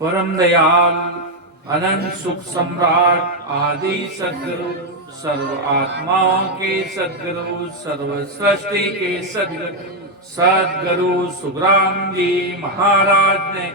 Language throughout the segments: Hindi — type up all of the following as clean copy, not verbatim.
परम दयाल अनंत सुख सम्राट आदि सदगुरु सर्व आत्माओं के सदगुरु सर्व सृष्टि के सदगुरु सदगुरु सुखराम जी महाराज ने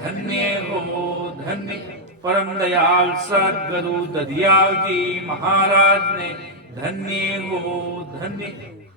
धन्य हो धन्य। परम दयाल सदगुरु ददियाल जी महाराज ने धन्य हो धन्य।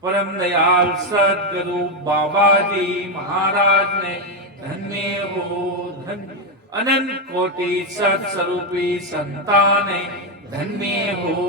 परम दयाल सदगुरु बाबा जी महाराज ने धन्य हो धन्य। अनंत कोटि सत्स्वरूपी संताने धन्य हो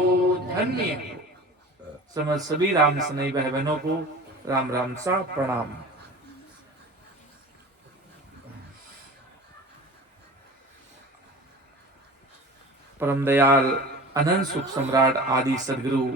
धन्य हो। समस्त सभी राम स्नेही भाई बहनों को राम राम सा प्रणाम। परम दयाल अनंत सुख सम्राट आदि सदगुरु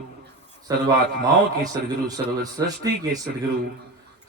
सर्वात्माओं के सदगुरु सर्व सृष्टि के सदगुरु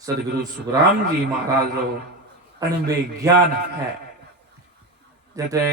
सदगुरु सुखराम जी महाराज रो अणबे ज्ञान है। जते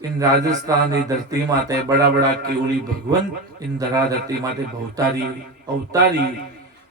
इन राजस्थान की धरती माते बड़ा बड़ा केवली भगवंत इन धरा धरती माते भवतारी अवतारी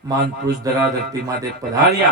मान पुरुष धरा धरती माते पधारिया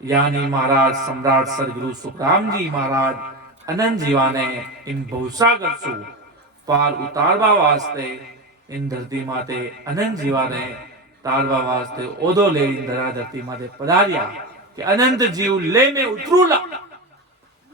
यानी महाराज सम्राट सदगुरु सुखराम जी महाराज अनंत जीवाने इन भवसागर सु पार उतारवा वास्ते इन धरती माते अनंत जीवाने तारवा वास्ते ओदो ले इन धरा धरती माते पधारिया कि अनंत जीव ले में उतरूला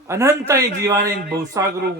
अनंत जीवाने इन भवसागरों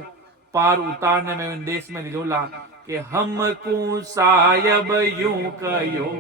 पार उतारने में इन देश में निरोला कि हमको सायब यूं कयो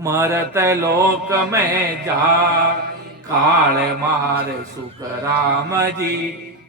मरत लोक में जा काल मार सुख राम जी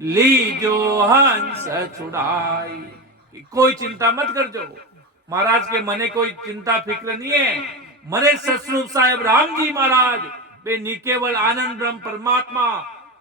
लीजो हंस छुड़ाई। कोई चिंता मत कर जो महाराज के मने कोई चिंता फिक्र नहीं है। मने ससरूप साहेब राम जी महाराज बे निकेवल आनंद ब्रह्म परमात्मा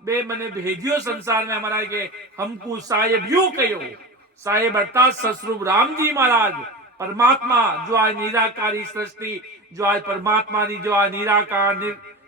बे मने भेजियो संसार में हमारा के हमको साहेब यूं कहो साहेब अर्थात ससरूप राम जी महाराज परमात्मा जो आज निराकारी सृष्टि जो आज परमात्मा दी जो आज निराकार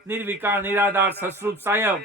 निर्विकार निराधार ससरूप साहेब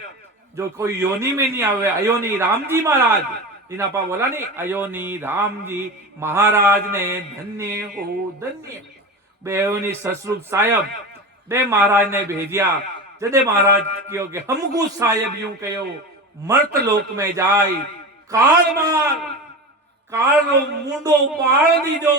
जो कोई योनि में नहीं आवे अयोनी राम जी महाराज इना पा बोला नहीं अयोनी राम जी महाराज ने धन्य हो धन्य। बेयोनी ससरूप साहेब बे महाराज ने भेजिया जदे महाराज क्यों के हमको साहेब यूं कहो मर्त लोक में जाय काल मार काल रो मुंडो पाड़ दीजो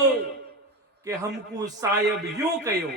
कि हमको साहेब यूं कहो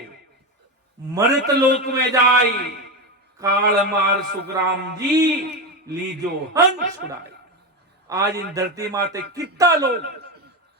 मर्त लोक में जाय काल मार सुखराम जी लीजो हंस छुड़ाए। आज इन धरती माते कितना लोग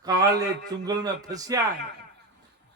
काले चुंगल में फंसिया है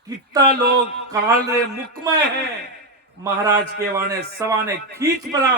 कितना लोग काले मुख में है महाराज के वाने सवाने खींच पड़ा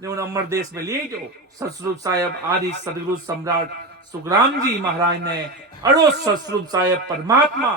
ने उन अमर देश में लिए जो ससरूप साहेब आदि सदगुरु सम्राट सुखराम जी महाराज ने अड़ो ससरूप साहेब परमात्मा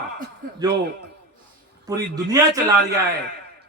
जो पूरी दुनिया चला रिया है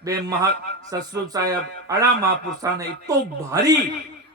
बे महा ससरूप साहेब अड़ा महापुरुषा ने इतो भारी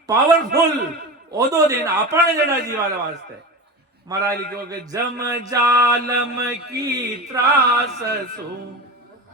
पावरफुल ओदो देन आपने जड़ा जीवाला वास्ते महाराज लिखो के जम जालम की त्रास सु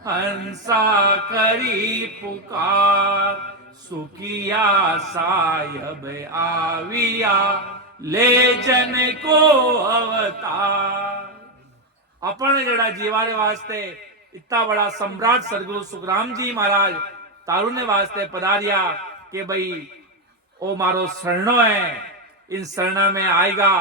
हंसा करी पुकार सुखिया साहेब आविया ले जन को अवतार। अपने जड़ा जीवाले वास्ते इतना बड़ा सम्राट सदगुरु सुखराम जी महाराज तारुण्य वास्ते पधारिया कि भाई ओ मारो शरणो है इन शरणा में आएगा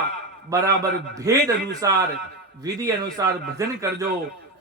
बराबर भेद अनुसार विधि अनुसार भजन कर जो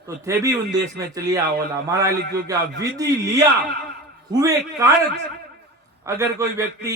तो थे भी उन देश में चलिया ओला महाराज लिखियो क्या विधि लिया हुए कार्य। अगर कोई व्यक्ति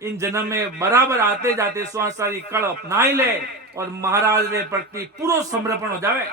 इन जन्म में बराबर आते जाते स्वासारी कड़ अपनाई ले और महाराज ने प्रति पूरो समर्पण हो जावे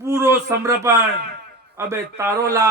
पूरो समर्पण अबे तारोला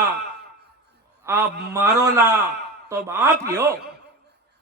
आप मारोला तो अब आप ही हो।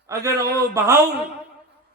अगर वो भाव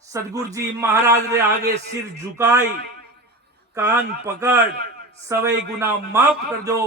सदगुरु जी महाराज रे आगे सिर झुकाई कान पकड़ सवई गुना माफ कर दो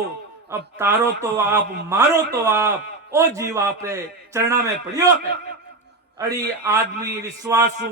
अब तारो तो आप मारो तो आप ओ जीव आपरे चरणा में पड़ियो है। अड़ी आदमी विश्वासु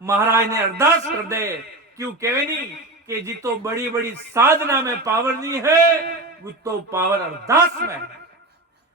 महाराज ने अरदास कर दे क्यों कहे नहीं कि जितो बड़ी बड़ी साधना में पावर नहीं है वो तो पावर अरदास में है।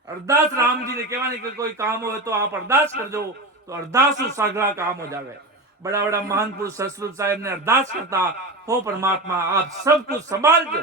अरदास राम जी ने कहवा नहीं कि कोई काम हो तो आप अरदास कर दो तो अरदास सगड़ा काम हो जावे। बड़ा बड़ा महान पुरुष ससरूप साहेब ने अरदास करता हो परमात्मा आप सब कुछ संभाल दो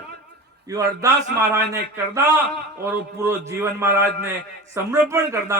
यो अरदास महाराज ने करदा और वो पूरा जीवन महाराज ने समर्पण करदा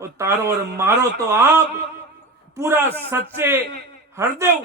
और तारो और मारो तो आप पूरा सच्चे हृदय,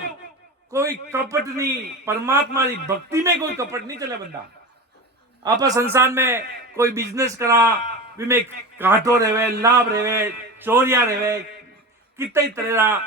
कोई कपट नहीं, परमात्मा की भक्ति में कोई कपट नहीं चले बंदा। आप संसार में कोई बिजनेस करा भी में कांटो रहे, लाभ रहे, चोरिया रहे, कितनी तरह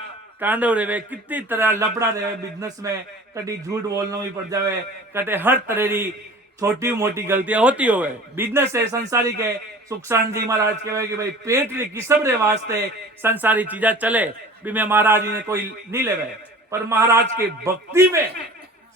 कांडो रहे, कितनी तरह लपड़ा रहे बिजनेस में, कभी झूठ बोलना भी पड़ जाए, कटे हर तरह की छोटी मोटी गलतियां होती हो। बिजनेस है संसारी के, सुखसान जी महाराज कहे कि भाई पेट रे किसम रे वास्ते संसारी चीजा चले भी में महाराज ने कोई नहीं लेवे, पर महाराज के भक्ति में,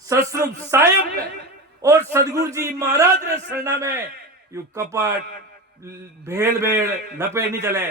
ससुर साहेब में और सदगुरु जी महाराज ने शरणा में यू कपट भेड़ भेड़ लपेट नहीं चले।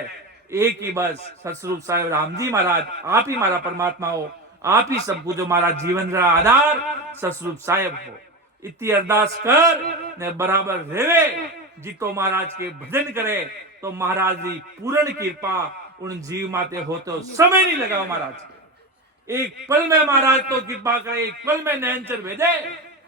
एक ही बस सतस्वरूप साहेब राम जी महाराज, आप ही हमारा परमात्मा हो, आप ही सब कुछ, जो हमारा जीवन का आधार सतस्वरूप साहेब हो। इतनी अरदास कर ने बराबर रेवे, जितो महाराज के भजन करे तो महाराज की पूर्ण कृपा उन जीव माते हो, तो समय नहीं लगा महाराज के। एक पल में महाराज तो कृपा करे, एक पल में नैनचर भेजे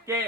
के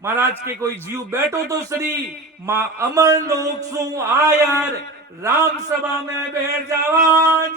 महाराज के कोई जीव बैठो तो सरी, मां अमर लोक सु आयर राम सभा में बैठ जावाज।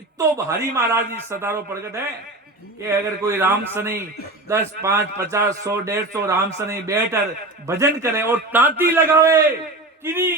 इतो भारी महाराज जी सतारो प्रगट है कि अगर कोई राम सनी 10, 5, 50, 100, 150 राम सनी बैठकर भजन करे और तांती लगावे किनी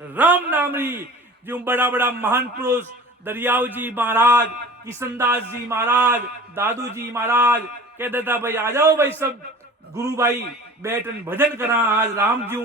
राम नामरी, जो बड़ा बड़ा महान पुरुष दरियाव जी महाराज, किशनदास जी महाराज, दादू जी महाराज कह देता भाई आ जाओ भाई सब गुरु भाई बैठन भजन करा, आज राम जी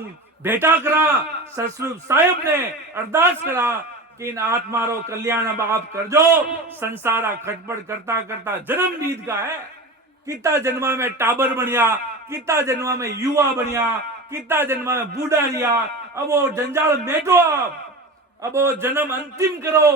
भेटा करा। सतस्वरूप साहेब ने अरदास करा कि इन आत्मारो कल्याण बाप कर जो, संसारा खटपट करता करता जन्म बीत गया है, कितना जन्मा में टाबर बनिया, कितना जन्मा में युवा बनिया, कितना जन्मा में बूढ़ा लिया, अब वो जंजाल मेटो आप, अब वो जन्म अंतिम करो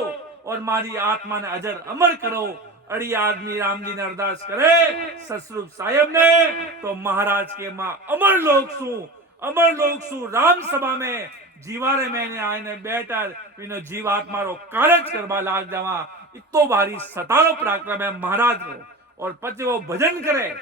और मारी आत्मा ने अजर अमर करो। अड़ी आदमी राम जी ने अरदास करे सतस्वरूप साहेब ने, तो महाराज के मां अमर लोक सु राम सभा में जीवारे मैंने आने बैठर इनो जीवात्मा रो कारज करवा लाग जावा। इतो भारी सतारो पराक्रम है महाराज रो, और पचे वो भजन करे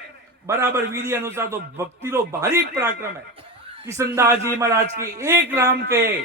बराबर विधि अनुसार, तो भक्ति रो भारी पराक्रम है। किशनदास जी महाराज के एक राम के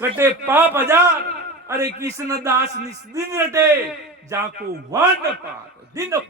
कटे पाप हजार, अरे किशनदास निस्दिन रटे जाको वाट पाप दिन हो।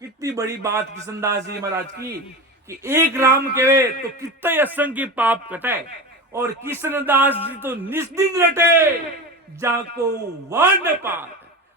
कितनी बड़ी बात किशनदास जी महाराज की कि एक राम कहे तो कितने असंख्य पाप कटे, और किशनदास जी तो निस्दिन रटे जाको वाट पार।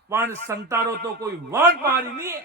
वाण संतारो तो कोई वाट पार ही नहीं है,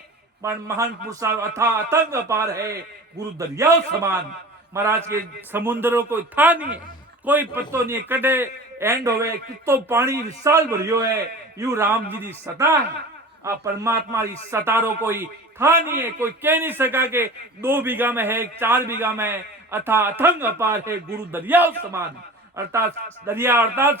वाण महान पुरुषा अथा अतंग अपार है, गुरु दरियाओ समान। महाराज के समुद्रों को था नहीं है, कोई पत्तो नहीं, कटे एंड होवे, कितो पानी विशाल भरियो है, यू राम जी की सता है। आ परमात्मा की सतारो कोई था नहीं है, कोई कह नहीं सका के 2 बीघा में है, 4 बीघा में, अथा अथंग अपार है, गुरु दरिया समान। अर्थात दरिया अर्थात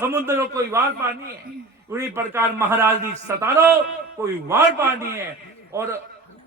समुद्र कोई वार पार नहीं है, उन्हीं प्रकार महाराज की सतारो कोई वार पार नहीं है। और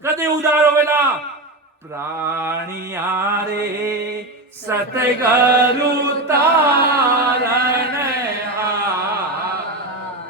कदे उदार होवेला प्राणिया रे सतगुरु तारण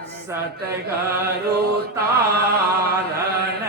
सतगुरु तारण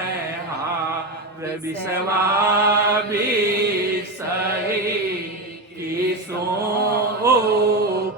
विषवा सही किसो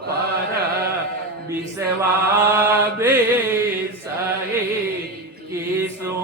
पर विषवा सही किसो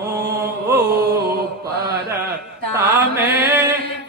पर तामे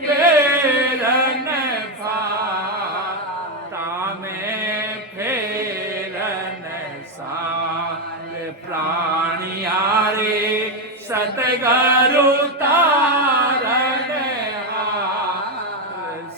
फेरन तामे फेरन सारे प्राणिया रे सतगुरु तारण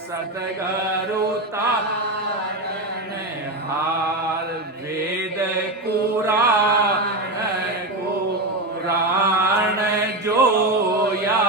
सतगुरु तारण हार वेद पुराण पुराण जोया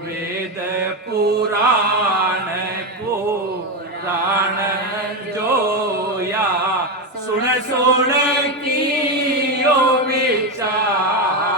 वेद पुराण पुराण जोया सुन सुन कियो विचार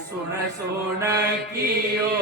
सुन सुन कियो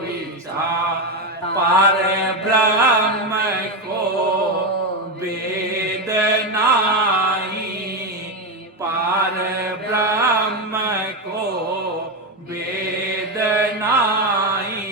विचार पार ब्रह्म को वेद नाही पार ब्रह्म को वेद नाही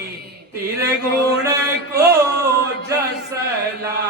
तिरगुण को जसला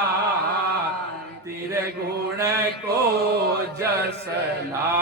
तिरगुण को जसला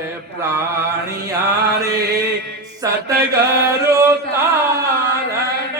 रे प्राणिया रे सतगुरु तारण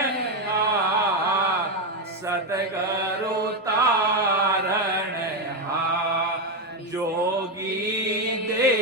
हार, सतगुरु तारण हार। जोगी दे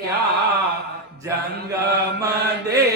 क्या जंगम दे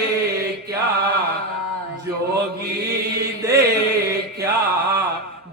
क्या, जोगी दे क्या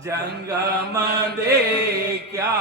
जंगम दे क्या,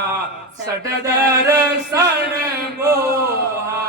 सट दर्शन बोहा,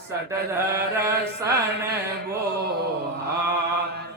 सट दर्शन बोहा।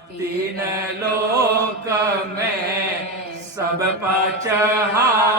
तीन लोक में सब पचहारे,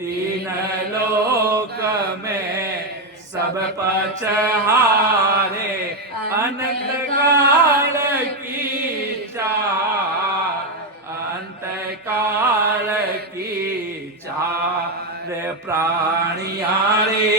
तीन लोक में सब पचहारे। अनंत काल की चार, अंत काल की चार। प्राणिया रे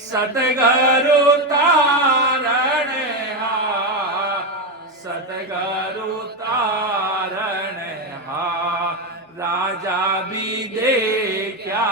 सतगुरु तारण हार, सतगुरु तारण हार। राजा भी देखा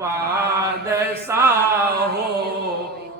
पाद साहो,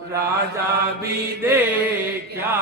राजा भी देखा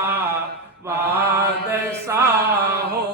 पाद साहो।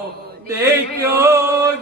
देखो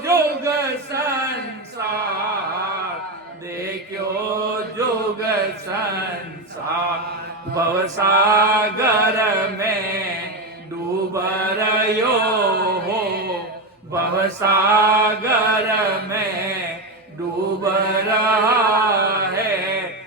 जुग संसार, देखो जुग संसार। भवसागर में डूब रयो हो, भवसागर में डूब रहा है।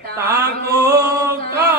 ताको का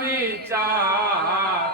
विचार,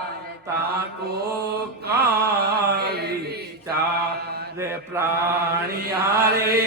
ताको का विचार। प्राणिया रे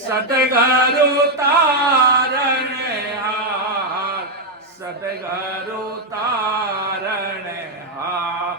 सतगुरु तारण हार, सतगुरु तारण हार।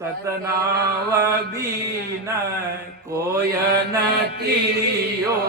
ततनाव बीन कोय न तिरियो,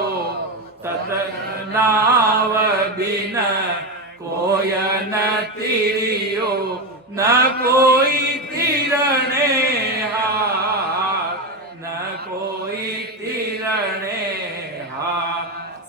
ततनाव बीन कोय न तिरियो। न कोई तिरणे हार, न कोई तिरणे हार।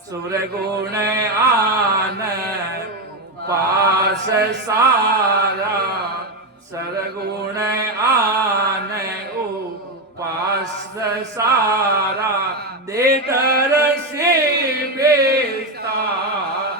सुरगुण आन पास सारा, सरगुण आन उपास सारा। दे डर से बेस्तार,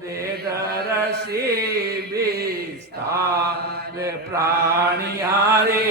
दे डर से बेस्तार। प्राणिया रे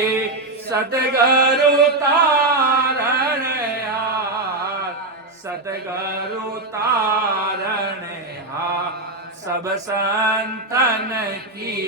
सतगुरु तारण हार, सतगुरु तारण हार। सब संतन की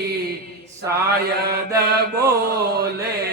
शायद बोले,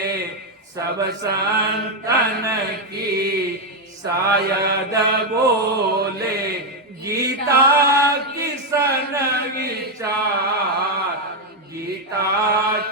सब संतन की शायद बोले। गीता किसन विचार, गीता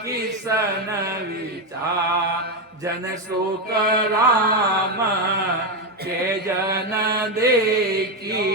किसन विचार। जन सुख राम के जन देखी,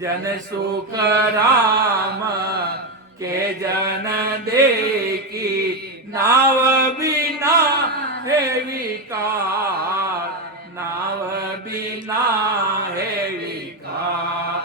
जन सुख राम के जन देखी। नाव बिना है विकार, नाव बिना है विकार।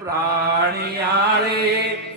प्राणिया रे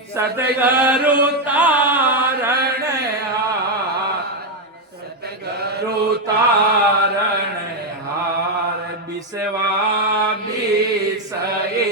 सतगुरु तारण हार, सतगुरु तारण हार। बिसवा बिसए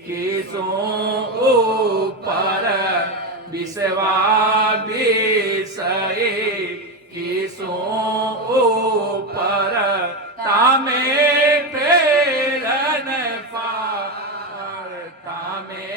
किसो ऊपर, बिसवा बिसए किसो ऊपर। तामे फेरन पार, तामे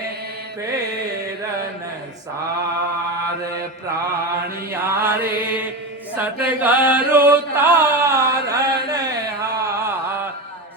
फेरन सार। प्राणिया रे सतगुरु तारण हार,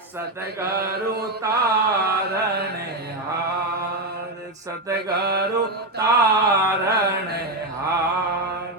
सतगुरु तारण हार, सतगुरु तारण हार।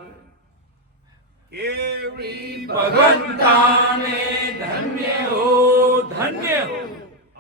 भगवंता में धन्य हो, धन्य हो।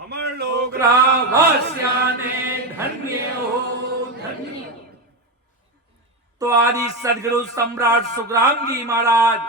अमर लोक रावस्या ने धन्य हो, धन्य हो। तो आदि सदगुरु सम्राट सुखराम जी महाराज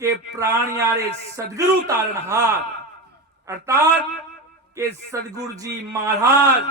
के प्राणियारे सदगुरु तारणहार अर्थात के सदगुरु जी महाराज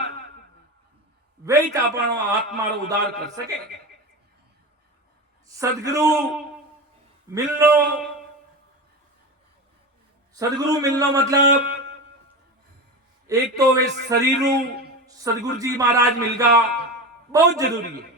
वे ज આપણો આત્માનો ઉદ્ધાર कर सके। सदगुरु मिलनो, सदगुरु मिलनो मतलब एक तो वे शरीर सदगुरु जी महाराज मिलगा बहुत जरूरी है।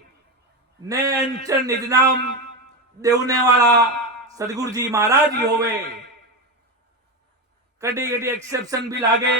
ने अंचन निज नाम देवने वाला सदगुरु जी महाराज ही होवे। कड़ी कड़ी एक्सेप्शन भी लागे,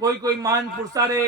कोई कोई मान पुरसारे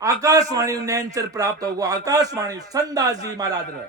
आकाशवाणी नैनचर प्राप्त होगो। आकाशवाणी संदास जी महाराज रहे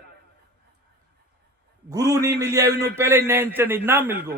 गुरु नहीं मिलिया पहले नैनचर इनाम मिल गो।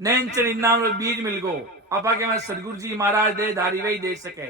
नैनचर इनाम बीज मिल गो। आपा के मैं सदगुरु जी महाराज दे धारी वही दे सके।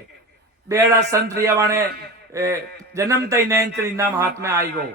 बेड़ा संत रियावाने जन्म तई नैनचर इनाम हाथ में आई गो।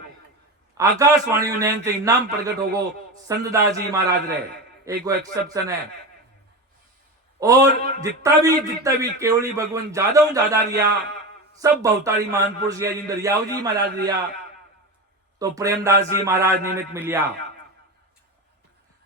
आकाशवाणी नैनचर इनाम प्रकट होगो। संतदास जी महाराज रहे एक एक्सेप्शन है। और जितना भी केवली भगवान ज्यादा रिया सब बहुतारी महापुरुष रिया। जिन दरियाव जी महाराज रिया तो प्रेमदास जी महाराज निमित्त मिलिया।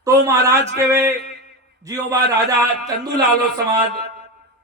तो महाराज के वे जियो बा राजा चंदूलालो समाज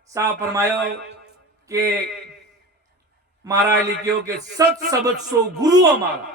सा फरमायो के महाराज लिखियो के सत सबद सो गुरु हमारा,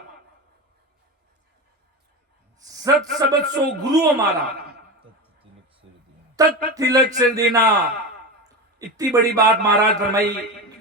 सत सबद सो गुरु हमारा, तत् तिलक से देना। इतनी बड़ी बात महाराज फरमाई।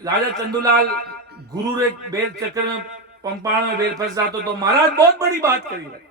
राजा चंदूलाल गुरु रे बेल चक्कर में पंपाण में बेल फंस जातो तो महाराज बहुत बड़ी बात करी है।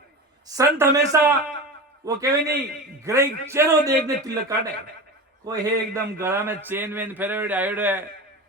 संत हमेशा वो कहे नहीं ग्रह चेनो देखने तिलक काटे। कोई है एकदम गला में चेन वेन फेरे आयो है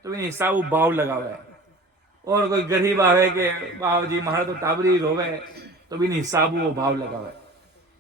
तो हिसाब भाव लगावे। और कोई गरीब आवे के बाबा जी महाराज तो टाबरी रोवे तो भी हिसाब वो भाव लगावे।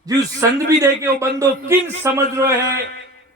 जो संत भी देखे वो बंदो किन समझ रहे है,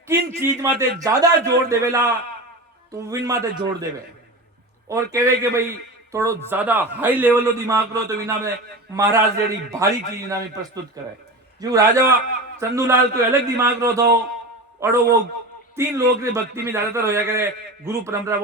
किन चीज माते ज्यादा जोर देवेला तो विन माते जोर देवे। और कहे कि भाई थोड़ो ज्यादा हाई लेवल दिमाग रो तो विना में महाराज जेडी भारी चीज इना में प्रस्तुत करे। जो राजा चंदूलाल तो अलग दिमाग रो थो और वो तीन लोग की भक्ति में ज्यादातर हो जाए गुरु परंपरा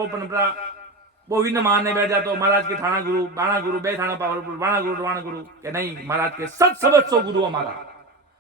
वो विन मानने बैठ जातो। महाराज के थाना गुरु बाणा गुरु बे थाना पावरपुर बाणा गुरु रवाना गुरु के नहीं महाराज के सत सबद सो गुरु हमारा।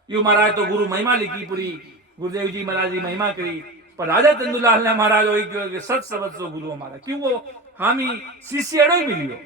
यू महाराज तो गुरु महिमा लिखी पूरी गुरुदेव जी महाराज की महिमा करी। पर राजा चंदूलाल ने महाराज वही क्यों कि सत सबद सो गुरु हमारा। क्यों वो हामी शिष्य अड़ो ही मिलियो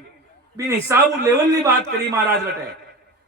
बिन हिसाब लेवल की बात करी महाराज बटे।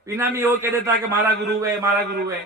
बिना में वो कह देता कि मारा गुरु है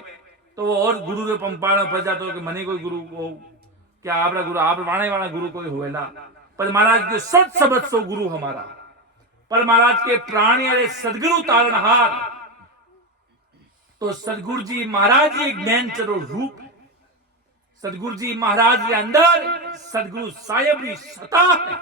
तो वो और गुरु रे पंपाण फंस जातो कि मने कोई गुरु वो क्या आपरा गुरु आप वाणे वाला गुरु कोई होवेला। पर महाराज के सत सबद सो गुरु हमारा। पर महाराज के प्राणी अरे सदगुरु तारणहार तो सदगुरु जी महाराज ये ज्ञान चरो रूप। सदगुरु जी महाराज के अंदर सदगुरु साहेब की सता है।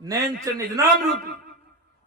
नैनचर निजनाम रूप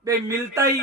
बे मिलता ही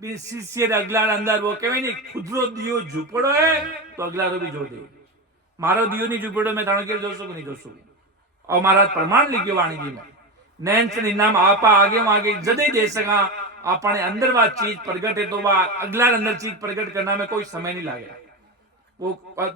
भी शिष्य अगला अंदर वो कहे नहीं खुदरो दियो झूपड़ो है तो अगला रो भी जो दे। मारो दियो नहीं झूपड़ो में थानो के जोसो नहीं जोसो। और महाराज प्रमाण लिखियो वाणी जी में नैनचर इनाम आपा आगे जदे दे सका। अपने अंदर वा चीज प्रगट है तो वा अगला अंदर चीज प्रगट करना में कोई समय नहीं लगेगा। वो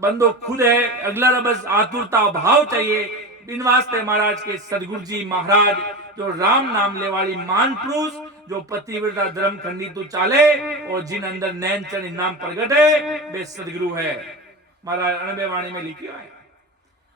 बंदो खुद है अगला बस आतुरता भाव चाहिए। इन वास्ते महाराज के सदगुरु जी महाराज जो राम नाम ले वाली मान पुरुष जो पतिव्रता धर्म खंडी तो चाले और जिन अंदर नैनचर नाम प्रगट है वे सदगुरु है। महाराज अणबे वाणी में लिखियो है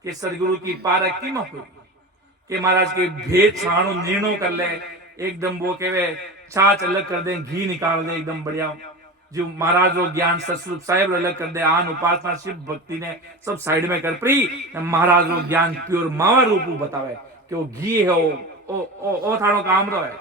कि सदगुरु की पारक की हुई कि महाराज के भेद छाणु निर्णय कर ले। एकदम वो कहे छाछ अलग कर दे घी निकाल दे एकदम बढ़िया। जो महाराज वो ज्ञान सतस्वरूप साहेब अलग कर दे आन उपासना शिव भक्ति ने सब साइड में कर पड़ी। महाराज वो ज्ञान प्योर मावा रूप बतावे कि वो घी है ओ थानो काम रो है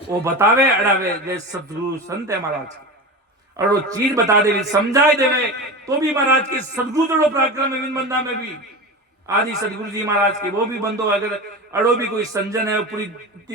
वो बतावे अड़ावे जे सदगुरु संत है महाराज और वो चीज बता देवी समझाए देवे तो भी महाराज के सदगुरु पराक्रम इन बंदा में भी आदि सदगुरु जी महाराज के वो भी बंदो अगर अड़ो भी कोई संजन है पूरी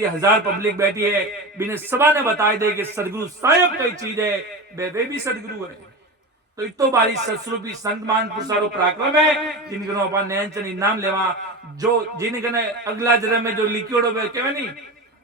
1000 पब्लिक बैठी है बिना सभा ने बताए दे कि सदगुरु साहेब कई चीज है वे भी सदगुरु है। तो इतो बारी सत्स्वरूपी संतमान पुरुषारो पराक्रम है जिनके अपन नैनचर इनाम लेवा। जो जिनके अगला जन्म में जो लिखियोड़ो कहे नहीं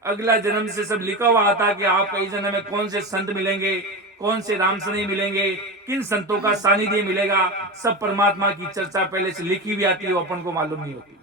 अगला जन्म से सब लिखा हुआ आता कि आपको इस जन्म में कौन से संत मिलेंगे कौन से रामसनी मिलेंगे किन संतों का सानिध्य मिलेगा। सब परमात्मा की चर्चा पहले से लिखी हुई आती है वो अपन को मालूम नहीं होती।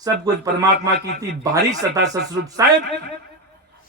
सब कुछ परमात्मा की इतनी भारी सत्ता सतस्वरूप साहेब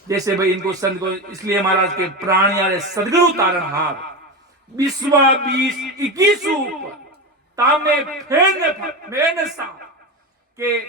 जैसे भाई इनको संत को इसलिए महाराज के प्राण यारे सदगुरु तारणहार 20-21 रूप तामे फेरने के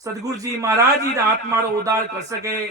सदगुरु जी महाराज ही आत्मा रो उद्धार कर सके।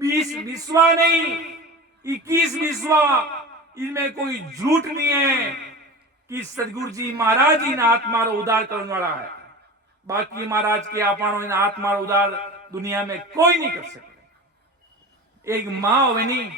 20 विश्वा नहीं, 21 विश्वा, इनमें कोई झूठ नहीं है कि सदगुरु जी महाराज ही आत्मा रो उद्धार करने वाला है। बाकी महाराज के आपनो इन आत्मा रो उद्धार दुनिया में कोई नहीं कर सके। एक माँ होवे नहीं,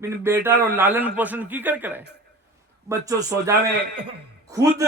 बिन बेटा रो लालन पोषण की कर करे। बच्चों सो जावे, खुद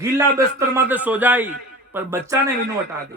गीला बिस्तर में सो जाई, पर बच्चा ने बिनु हटा दी।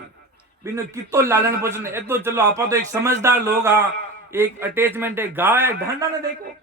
बिनु कितो लालन पोषण है तो चलो आपा तो एक समझदार लोग हाँ, एक अटैचमेंट है। गाय ढांडा ने देखो,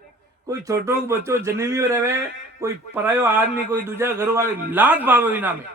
कोई छोटो बच्चो जन्मियो रहे, कोई परायो आदमी, कोई दूजा घर वाले लात भावे विना में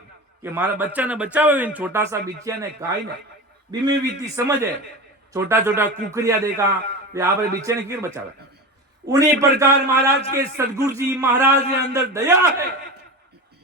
कि मारा बच्चा ने बचावे। छोटा सा बिचिया ने गाय ने बीमी बीती समझ है। छोटा छोटा कुकरिया देखा, यहाँ पर बिचे ने किर बचावे। उन्हीं प्रकार महाराज के सदगुरु जी महाराज के अंदर दया है,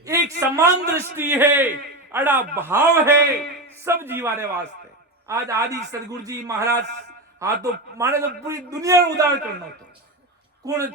एक समान दृष्टि है, अड़ा भाव है सब जीवारे वास्ते। आज आदि सदगुरु जी महाराज हाँ तो माने तो पूरी दुनिया में उद्धार करना तो कुण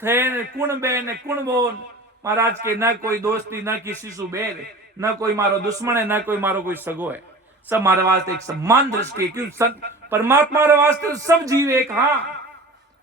थे कुण बेन कुण बोन महाराज के न कोई दोस्ती, न किसी सु बेर, न कोई मारो दुश्मन है, न कोई मारो कोई सगो है। सब मारे वास्ते एक समान दृष्टि है। क्यों परमात्मा रे वास्ते सब जीव एक हाँ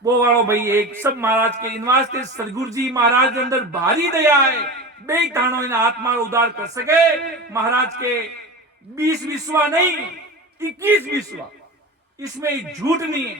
वो वालो भाई एक सब महाराज के इन वास्ते सदगुरु जी महाराज के अंदर भारी दया है। बे तानो इन आत्मा उद्धार कर सके। महाराज के 20 विश्वा नहीं, 21 विश्वा, इसमें झूठ नहीं है,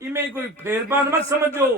इनमें कोई फेरफार मत समझो।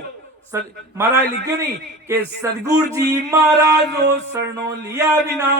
महाराज लिखे नहीं कि सदगुरु जी महाराज रो शरणो लिया बिना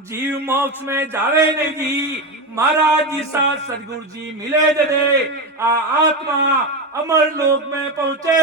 जीव मोक्ष में जावे नहीं जी। महाराज जी साथ सदगुरु जी मिले जदे आत्मा अमर लोक में पहुंचे।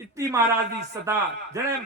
इतनी महाराज जी सदा जने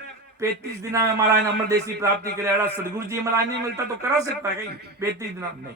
35 दिना में महाराज अमर देशी प्राप्ति करे। सदगुरु जी महाराज नहीं मिलता तो करा सकता है कहीं 35 दिना नहीं।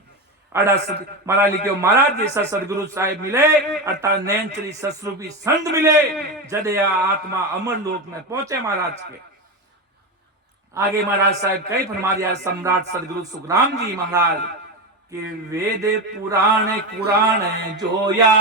महाराज लिखे महाराज जैसा सदगुरु साहिब मिले अर्थात नैनचरी ससरूपी संत मिले जदे आत्मा अमर लोक में पहुंचे महाराज के। आगे महाराज साहब कई फरमा दिया सम्राट सदगुरु सुखराम जी महाराज के वेद पुराण कुरान जोया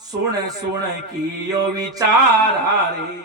सुन सुन कियो विचारा रे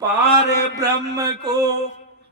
पार ब्रह्म को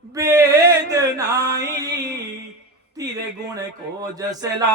वेद नाई तेरे गुण को जसला।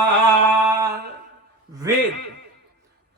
वेद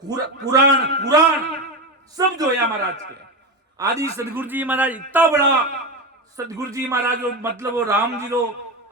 पुराण कुरान सब जोया महाराज के। आदि सदगुरु जी महाराज इतना बड़ा सदगुरु जी महाराज मतलब वो राम जी रो।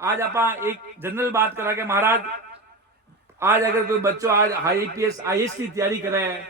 आज अपा एक जनरल बात करा के महाराज आज अगर कोई बच्चों आज IPS IAS की तैयारी करे,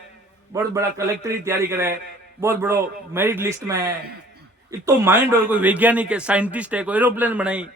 बहुत बड़ा कलेक्टर की तैयारी करे, बहुत बड़ो मेरिट लिस्ट में है, इतो माइंड हो, कोई वैज्ञानिक है, साइंटिस्ट है, कोई एरोप्लेन बनाई,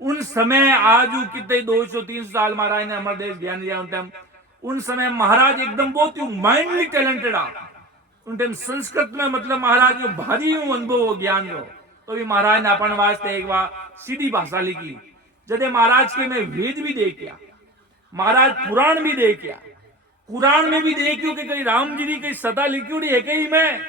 उन समय आज कितने 200-300 साल महाराज ने हमारे देश ध्यान दिया उन टाइम। उन समय महाराज एकदम बहुत ही माइंडली टैलेंटेड आ उन टाइम संस्कृत में मतलब महाराज जो भारी अनुभव हो ज्ञान हो तो भी महाराज ने अपन वास्ते एक बार सीधी भाषा लिखी। जदे महाराज के मैं वेद भी देखिया, महाराज पुराण भी देखिया, पुराण में भी देखियो कि कहीं राम जी की कई सदा लिखी है कहीं में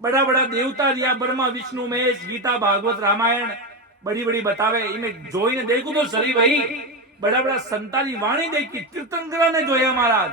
बड़ा बड़ा देवता रिया ब्रह्मा विष्णु महेश गीता भागवत रामायण बड़ी बड़ी बतावे। इन्हें जोई ने देखो तो सही भाई बड़ा बड़ा संताली वाणी देखी, कीर्तन ने जोया महाराज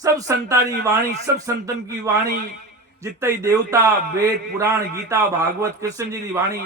सब संताली वाणी सब संतन की वाणी जितने देवता वेद पुराण गीता भागवत कृष्ण जी की वाणी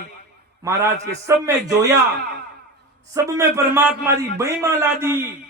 महाराज के सब में जोया। सब में परमात्मा की महिमा ला दी,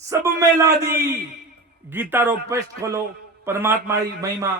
सब में ला दी। गीता रो पृष्ठ खोलो परमात्मा की महिमा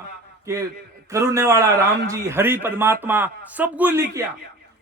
के करुणे वाला राम जी हरि परमात्मा सब कुछ लिखिया,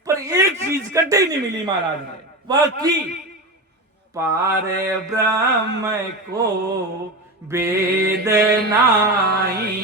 पर एक चीज कटे ही नहीं मिली महाराज ने, वह की पार ब्रह्म को वेद नाई,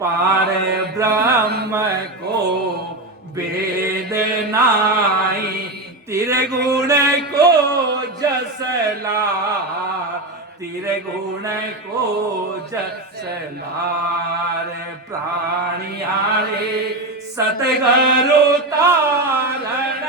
पार ब्रह्म को वेद नाई, तेरे गुण को जसला, तेरे गुण को जसलार प्राणियारे सतगुरु तारण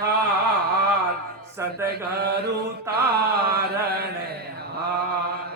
हार, सतगुरु तारण हार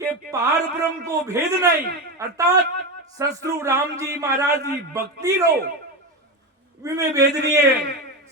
के पार ब्रह्म को भेद नहीं अर्थात ससुर राम जी महाराज जी भक्ति रो में भेदनी है।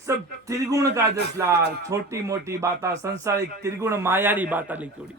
सब त्रिगुण का जसलार छोटी मोटी बाता संसारिक त्रिगुण मायारी बाता लिखी।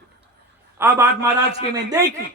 अब बात महाराज के में देखी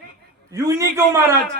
यूनिक हो महाराज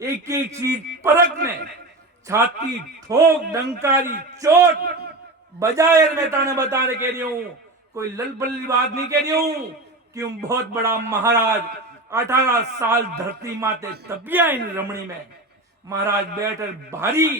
एक एक चीज परख ने छाती ठोक डंकारी चोट बजाय मैं ताने बता रहे कह रही हूं कोई ललबल्ली बात नहीं कह रही हूं कि हूं बहुत बड़ा महाराज 18 साल धरती माते तपिया इन रमणी में महाराज बैठर भारी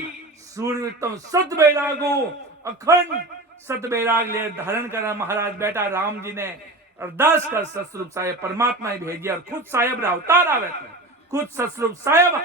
सूर्य तो सत बैरागो अखंड सत बैराग ले धारण करा महाराज बैठा राम जी ने अरदास कर सतरूप साहेब परमात्मा ही भेजिया और खुद साहेब रा अवतार आवे खुद सतरूप साहेब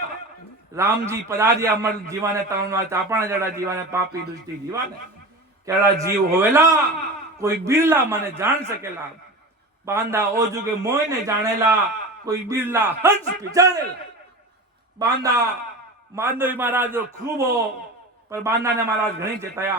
राम जी पधारिया मर जीवाने तावना आपणा जड़ा जीवाने पापी दृष्टि जीवाने केड़ा जीव होवेला कोई बिरला मने जान सकेला बांधा ओजू के मोह ने जानेला कोई बिरला हंस पिछानेला बांधा माधवी महाराज जो खूब हो पर बांधा ने महाराज घणी चेताया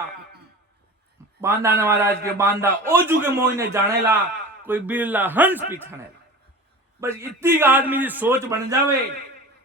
बांधा ने महाराज के बांधा ओजू के मोह ने जानेला कोई बिरला हंस पिछानेला बस इतनी आदमी की सोच बन जावे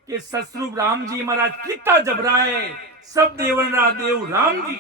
कि सतरूप राम जी महाराज कितना जबराए सब देवन रा देव राम जी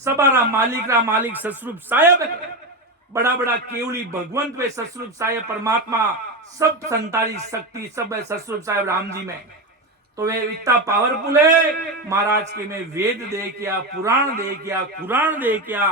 सबारा मालिक सतरूप साहेब है बड़ा बड़ा केवली भगवंत वे सतरूप साहेब परमात्मा सब संतारी शक्ति सब है सतरूप साहेब राम जी में तो वे इतना पावरफुल है महाराज के में वेद दे क्या पुराण दे क्या कुरान दे क्या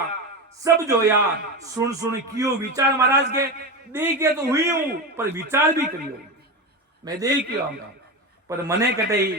सब जो यार सुन सुन कियो विचार महाराज के दे के तो हुई हूं पर विचार भी करियो मैं दे क्यों आऊंगा पर मने कटई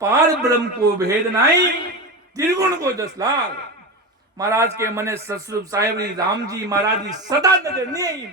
पार ब्रह्म को भेद नहीं त्रिगुण को 10 लाख महाराज के मने सतरूप साहेब राम जी महाराज जी सदा नजर नहीं आई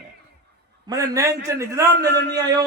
मने नैन च निजराम नजर नहीं आयो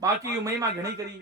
बाकी यू महिमा घणी करी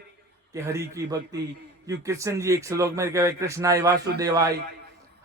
कि हरि की भक्ति यू कृष्ण जी एक श्लोक में कहे कृष्णाय वासुदेवाय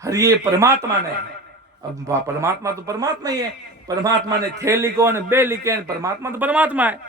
हरि परमात्मा ने अब परमात्मा तो परमात्मा ही है परमात्मा ने थे लिखो ने बे लिखे परमात्मा तो परमात्मा है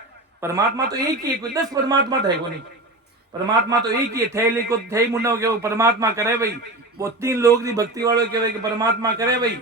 परमात्मा तो एक ही है कोई 10 परमात्मा थे को नहीं परमात्मा तो एक ही है थे लिखो थे मुंडो के वो परमात्मा करे भाई वो 3 लोग की भक्ति वालों के कि परमात्मा करे भाई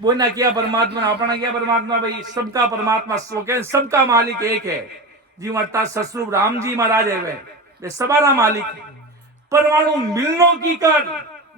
वो ना किया परमात्मा अपना किया परमात्मा भाई सबका परमात्मा सबका मालिक एक है जी मरता सतरूप राम जी महाराज है वे सबारा मालिक परमाणु मिलनो की कर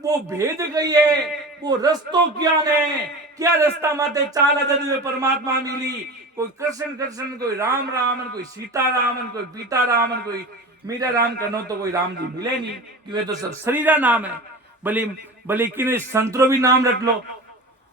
वो भेद गई है वो रस्तो क्या ने क्या रास्ता माते चाल जरूर परमात्मा मिली कोई कृष्ण कृष्ण कोई राम रामन कोई सीता रामन कोई पीता रामन कोई मीरा राम कनो तो कोई राम जी मिले नहीं कि वे तो सब शरीरा नाम है भली भली किने संतरो भी नाम रख लो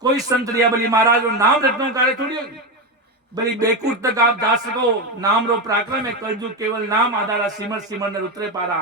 कोई संत रिया भली महाराज नाम रखनो कार्य थोड़ी होगी भली बेकूट तक आप जा सको नाम रो पराक्रम है करजू केवल नाम आधारा सिमर सिमर ने उतरे पारा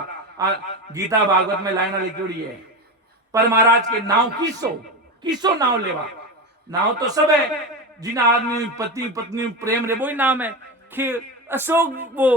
गीता भागवत में लाइना लिखी है पर महाराज के नाव किसो नाव लेवा नाव तो सब है जिन आदमी पति पत्नी प्रेम रे वो नाम है खीर अशोक वो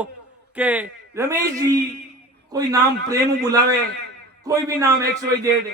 के रमेश जी कोई नाम प्रेम बुलावे कोई भी नाम XYZ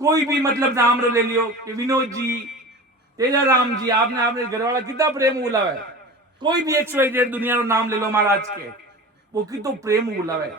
कोई भी मतलब नाम रो ले लियो कि विनोद जी तेजा राम जी आपने आपने घर वाला कितना प्रेम बुलावे कोई भी XYZ दुनिया रो नाम ले लो महाराज के वो कितो प्रेम बुलावे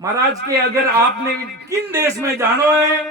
महाराज के अगर आपने किन देश में जानो है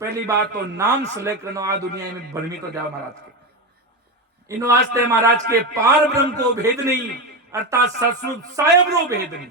पहली बात तो नाम सेलेक्ट करना आ दुनिया में भरमी तो जाओ महाराज के इन वास्ते महाराज के पार ब्रह्म को भेद नहीं अर्थात सतरूप साहेब रो भेद नहीं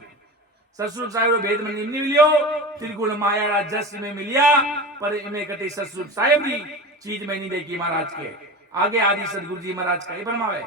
सतरूप साहेब रो भेद में नहीं मिलियो त्रिगुण माया जस में मिलिया पर इन्हें कटे सतरूप साहेब भी चीज में नहीं देखी महाराज के आगे आदि सदगुरु जी महाराज का ये फरमावे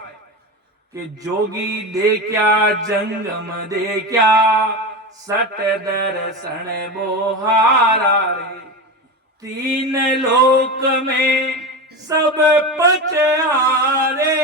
कि जोगी दे क्या जंगम दे क्या सत दर्शन बोहारा रे 3 लोक में सब पचारे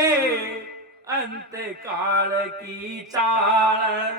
अंत काल की चाल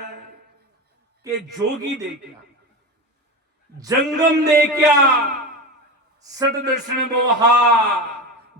के जोगी दे क्या जंगम दे क्या सत दर्शन बोहार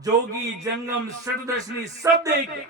जोगी जंगम सत दर्शनी सब दे क्या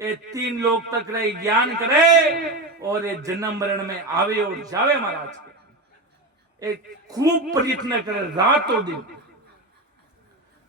ये 3 लोग तक रहे ज्ञान करे और ये जन्म मरण में आवे और जावे महाराज के एक खूब प्रयत्न करे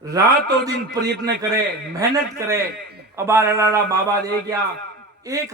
रातों दिन प्रयत्न करे मेहनत करे अबारा बाबा दे गया एक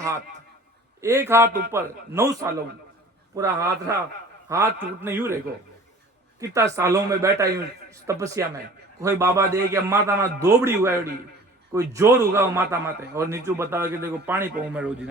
हाथ ऊपर 9 सालों पूरा हाथ टूटने यूं रहेगो कितना सालों में बैठा यूं तपस्या में कोई बाबा दे गया माता में दोबड़ी हुआ कोई जोर होगा माता माते और नीचू बतावे कि देखो पानी को उमेड़ो जी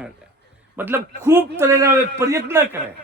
मतलब खूब तरह प्रयत्न करे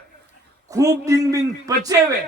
खूब दिन पचे हुए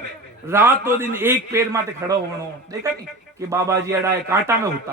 रातों दिन एक पैर माते खड़ो होनो देखा नहीं कि बाबा जी अड़ाए कांटा में होता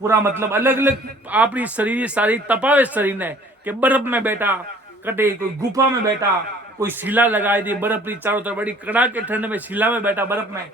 पूरा मतलब अलग अलग अपनी शरीर सारी तपावे शरीर ने कि बर्फ में बैठा कटे कोई गुफा में बैठा कोई शिला लगाई दी बर्फ की चारों तरफ बड़ी कड़ाके ठंड में शिला में बैठा बर्फ में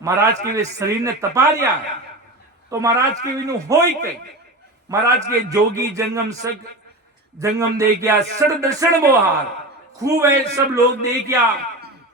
महाराज के शरीर ने तपा दिया तो महाराज के बिनु होई कई। महाराज के जोगी जंगम देखिया, सड़ दर्शन बोहार, खूब है सब लोग देखिया,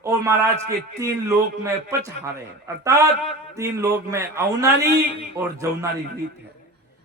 और महाराज के 3 लोक में पचहारे, अर्थात 3 लोक में अवनारी और जवनारी रीत है।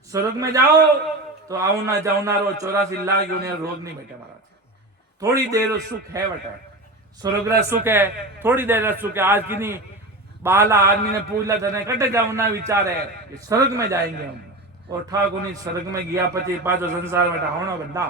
स्वर्ग में जाओ तो आवना जावनारो 84 लाख रोग नहीं बैठे महाराज। थोड़ी देर सुख है बटा, स्वर्ग रा सुख है, थोड़ी देर सुख है। आज की नहीं बाला आदमी ने पूछला तने कटे जावना विचार है कि स्वर्ग में जाएंगे हम, और ठाकुर स्वर्ग में गया पची पाछो संसार में आवनो बंदा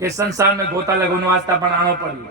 के संसार में गोता लगन वास्ता पण आनो पड़ी।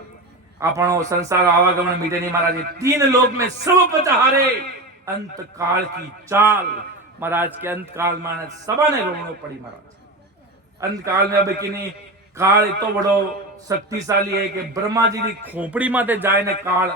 आपणो संसार आवागमन मीटे नहीं महाराज। 3 लोक में सब पचहारे, अंत काल की चाल महाराज के अंत काल में सबा ने रोवनो पड़ी महाराज। अंत काल में अब किनी काल इतो बड़ो शक्तिशाली है कि ब्रह्मा जी की खोपड़ी माते जाए ने काल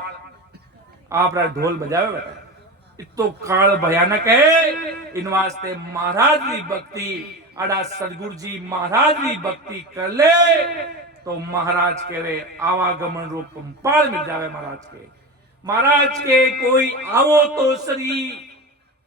आपरा ढोल बजावे बता। इतो काल भयानक है। इन वास्ते महाराज की भक्ति, अड़ा सदगुरु जी महाराज की भक्ति कर ले तो महाराज के रे आवागमन रूप पंपाल मिल जावे। महाराज के कोई आवो तो सरी,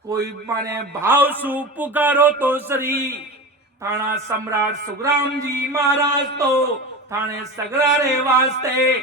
कोई माने भाव सु पुकारो तो सरी। थाना सम्राट सुखराम जी महाराज तो थाने सगरा रे वास्ते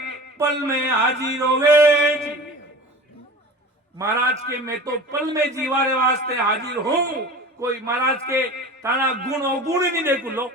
पल में हाजिर होवे जी। महाराज के मैं तो पल में जीवारे वास्ते हाजिर हूं। कोई महाराज के थाना गुण अवगुण नहीं देखू लो।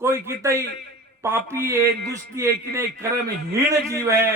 कोई कितई पापी है, दुष्टी है, किने कर्महीन जीव है,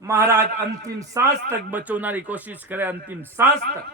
महाराज अंतिम सांस तक बचोनारी कोशिश करे। अंतिम सांस तक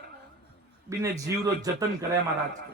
बिने जीव रो जतन करे महाराज के।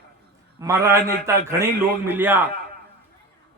महाराज ने इतना घणी लोग मिलिया,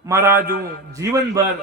महाराज जीवन भर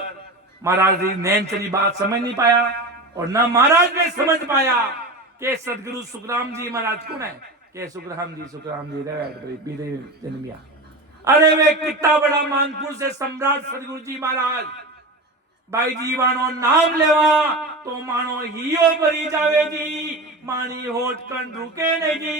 महाराज नैनचरी बात समझ नहीं पाया, और न महाराज ने समझ पाया कि सदगुरु सुखराम जी महाराज कौन है। के सुखराम जी जन्मिया। अरे वे कितना बड़ा मानपुर से सम्राट सदगुरु जी महाराज। भाई जीवानो नाम लेवा तो मानो हियो भरी जावे जी, मानी होठ कन रुके ने जी।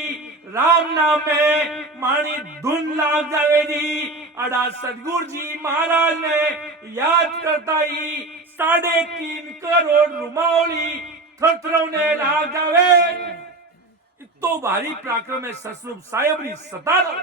राम नाम में मानी धुन लाग जावे जी। अड़ा सदगुरु जी महाराज ने याद करता ही 3.5 करोड़ रुमावली थरथरने लाग जावे। इतो भारी पराक्रम है ससरूप साहेबरी सतारो।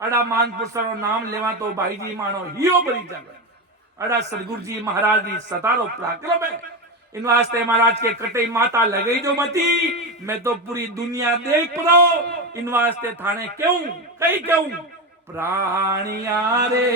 अड़ा मानपुर सरो नाम लेवा तो भाई जी मानो हियो भरी जावे। अड़ा सदगुरु जी महाराज की सतारो पराक्रम है। इन वास्ते महाराज के कटे माता लगे जो मती, मैं तो पूरी दुनिया देख पड़ो। इन वास्ते थाने क्यों कई क्यों प्राणिया रे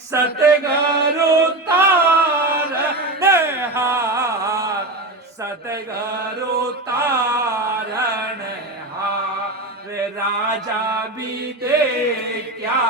सतगुरु तारने हार, सतगुरु तारने हार। रे राजा भी देखा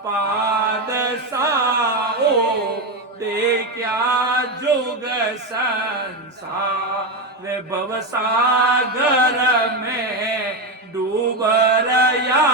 पादसाओ, देखा जुग संसार। वे भवसागर में डूब रहा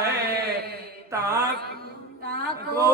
है, ताको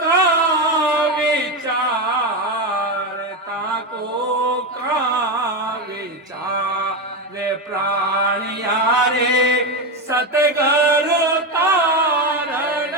का विचार, ताको का विचार। वे प्राणिया रे सतगुरु तारण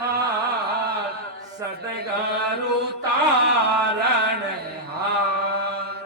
हार, सतगुरु तारण हार।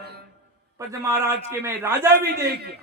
पर महाराज के में राजा भी देखिए,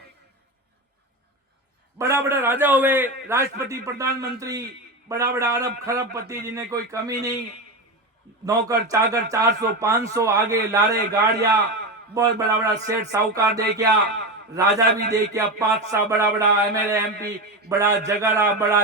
बड़ा बड़ा राजा हुए, राष्ट्रपति प्रधानमंत्री, बड़ा बड़ा अरब खरबपति जिन्हें कोई कमी नहीं। नौकर चाकर 400 500 आगे लारे गाड़िया, बहुत बड़ा बड़ा सेठ साहूकार देखिया। राजा भी देखिया, बादशाह बड़ा बड़ा एमएलए एमपी, बड़ा जगरा बड़ा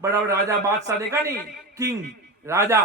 बड़ा राजा बादशाह देखा नहीं, किंग राजा,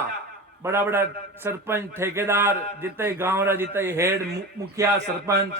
बड़ा बड़ा सरपंच ठेकेदार, जितने गांव रा जितने हेड मुखिया सरपंच,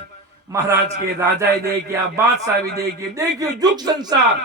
महाराज के राजा देखिया, बादशाह भी देखियो जुग संसार।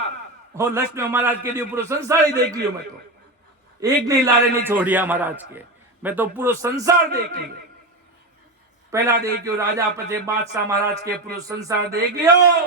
और लक्ष्मण महाराज के लिए पूरा संसार ही देख लियो। मैं तो एक नहीं लारे नहीं छोड़िया महाराज के, मैं तो पूरा संसार देख लियो। पहला देखियो राजा, पचे बादशाह, महाराज के पूरा संसार देख लियो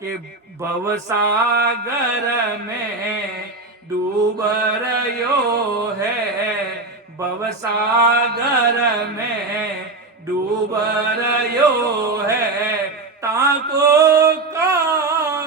कि भवसागर में डूब रहो है, भवसागर में डूब रहो है। ताको का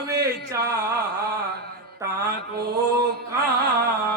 विचार, ताको का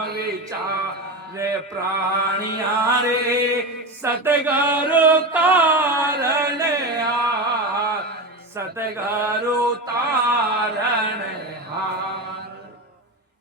विचार। रे प्राणिया रे सतगुरु तारण हार, सतगुरु तारण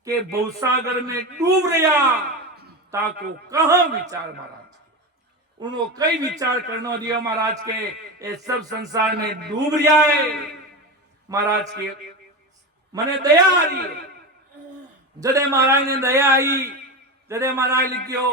के भवसागर में डूब रहा ताको कहा विचार महाराज उनको कई विचार करना दिया महाराज के ये सब संसार में डूब रहा है महाराज के मने दया आ रही है जदे महाराज ने दया आई जदे महाराज लिखियो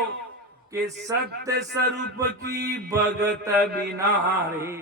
कि सत्य स्वरूप की भगत बिना रे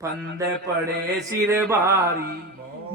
फंद पड़े सिर भारी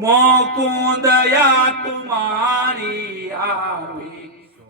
मोकू दया तुम्हारी आवे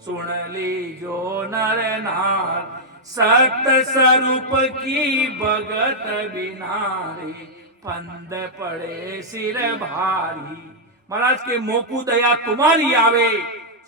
सुन लीजो नर नार सत्य स्वरूप की भगत बिना रे फंद पड़े सिर भारी महाराज के मोकू दया तुम्हारी आवे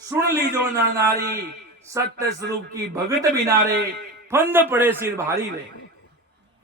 सुन लीजो नर नारी सत्य स्वरूप की भगत बिना रे फंद पड़े सिर भारी रे।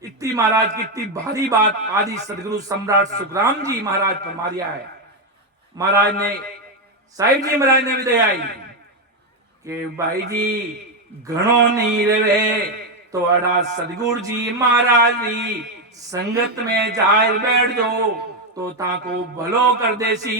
इतनी महाराज की इतनी भारी बात आदि सदगुरु सम्राट सुखराम जी महाराज फरमारिया है। महाराज ने साहिब जी महाराज ने भी दया आई कि भाई जी घणो नहीं रहे तो अड़ा सदगुरु जी महाराज जी संगत में जाए बैठ दो तो ताको भलो कर देसी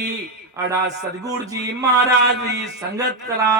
अड़ा सदगुरु जी महाराज जी संगत करा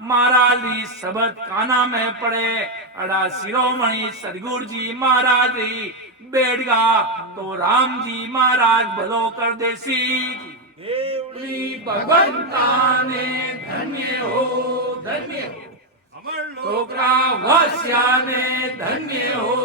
महाराज जी शब्द काना में पड़े अड़ा शिरोमणि सदगुरु जी महाराज जी बैठगा तो राम जी महाराज भलो कर देसी भगवंता ने धन्य हो छोकरा वास्या ने धन्य हो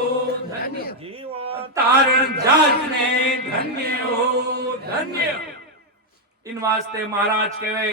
तारण जात ने धन्य हो इन वास्ते महाराज कहे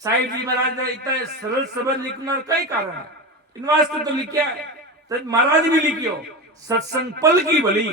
साहिब जी महाराज ने इतना सरल शब्द लिखना कई कारण है इन वास्ते तो लिखा है तो महाराज भी लिखियो सत्संग पल की भली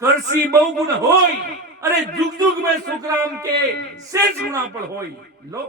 करसी बहुगुण होई अरे जुग जुग में सुखराम के शेष गुणा पर होई लो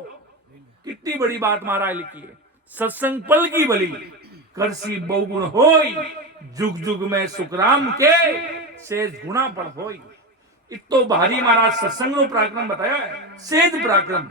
कितनी बड़ी बात महाराज लिखी है सत्संग पल की भली करसी बहुगुण होई जुग जुग में सुखराम के शेष गुणा पर होई इतो भारी महाराज सत्संग नो पराक्रम बताया है सेज पराक्रम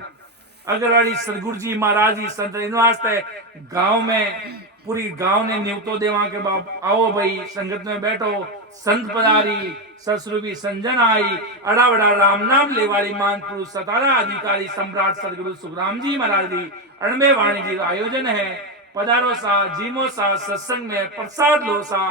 अगरवाड़ी सदगुरु जी महाराज जी संत वास्ते गांव में पूरी गांव ने न्योतो देवा के बाप आओ भाई संगत में बैठो संत पधारी ससुरभी संजन आई अड़ा बड़ा राम नाम लेवाड़ी मान पुरुष सतारा अधिकारी सम्राट सदगुरु सुखराम जी महाराज जी अणबे वाणी जी आयोजन है पधारो सा जीमो सा सत्संग में प्रसाद लो सा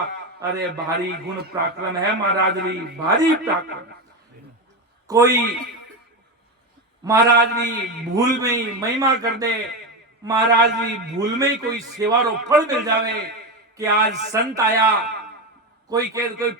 अरे भारी गुण पराक्रम है महाराज जी भारी पराक्रम कोई महाराज जी भूल में ही महिमा कर दे महाराज जी भूल में ही कोई सेवा रो फल मिल जावे कि आज संत आया कोई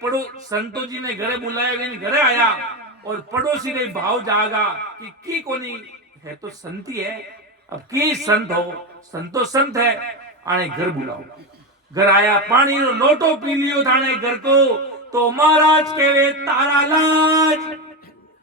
पड़ो संतो जी ने घरे बुलाया घरे आया और पड़ोसी ने भाव जागा कि की कोनी है तो संती है अब की संत हो संतो संत है आने घर बुलाओ घर आया पानी रो लोटो पी लियो थाने घर को तो महाराज कहे तारा लाज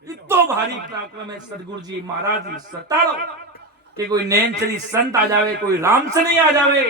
इतो भारी पराक्रम है सदगुरु जी महाराज जी सताड़ो कि कोई नैनचरी संत आ जावे कोई राम से नहीं आ जावे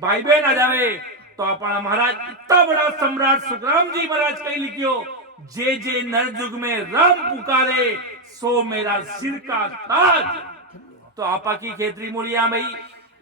भाई बहन आ जावे तो अपना महाराज इतना बड़ा सम्राट सुखराम जी महाराज कहीं लिखियो जे जे नर युग में राम पुकारे सो मेरा सिर का ताज तो आपा की खेतरी मोलिया भाई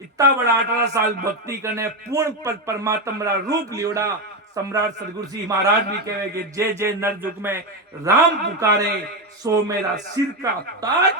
इतना बड़ा 18 साल भक्ति करने पूर्ण परमात्मा रूप लियोड़ा सम्राट सदगुरु जी महाराज भी कहे कि जे जे नर युग में राम पुकारे सो मेरा सिर का ताज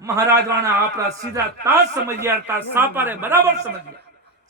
महाराज वाना आपरा सीधा ताज समझिया सापारे बराबर समझिया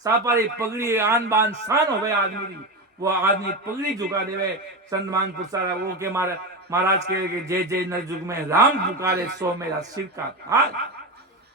सापारी पगड़ी आन बान शान हो गए आदमी वो आदमी पगड़ी झुका देवे संत मान पुरसारा वो के महाराज कहे कि जे जे नर युग में राम पुकारे सो मेरा सिर का ताज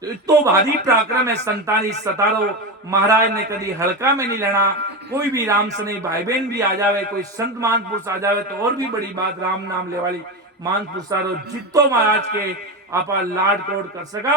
तो इतो भारी पराक्रम है संतानी सतारो महाराज ने कभी हल्का में नहीं लेना कोई भी राम से नहीं भाई बहन भी आ जावे कोई संत मान पुरुष आ जावे तो और भी बड़ी बात राम नाम ले वाली मान पुरुषारो जितो महाराज के आपा लाड कोड कर सका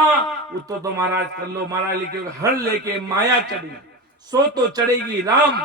उतो तो महाराज कर लो महाराज लिखे हर लेके माया चढ़ी सो तो चढ़ेगी राम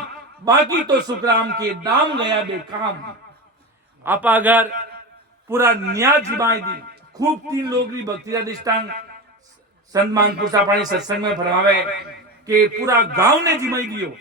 बाकी तो सुखराम के दाम गया बेकाम आपा अगर पूरा न्याय जिमाई दी खूब 3 लोग भी भक्ति अधिष्ठान संत मानपुर पानी सत्संग में फरमावे कि पूरा गांव ने जिमाई दियो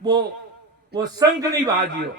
वो संघ नहीं बाजियो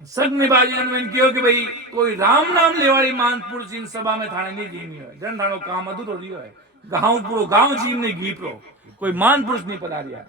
संघ नहीं बाजियो मैंने कहो कि भाई कोई राम नाम लेवाड़ी मानपुर इन सभा में थाने नहीं जीमी है जन थानो काम अधूरो रियो है गांव पूरो गांव जीम ने गीपरो कोई महापुरुष नहीं पधारिया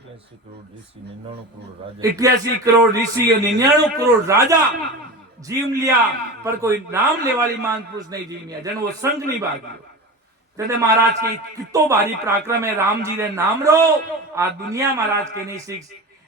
81 करोड़ ऋषि 99 करोड़ राजा जीव लिया पर कोई नाम लेवाड़ी महापुरुष नहीं जीमिया जन वो संघ नहीं बाजियो जदे महाराज के कितो भारी पराक्रम है राम जी रे नाम रो। आ दुनिया महाराज के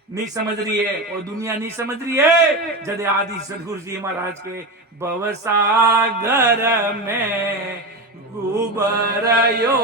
नहीं समझ रही है, और दुनिया नहीं समझ रही है। जदे आदि सदगुरु जी महाराज के भवसागर में डूबरयो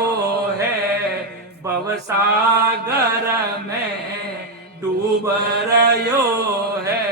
है, भवसागर में डूबरयो है,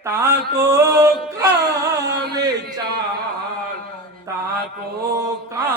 ताको का विचार, ताको का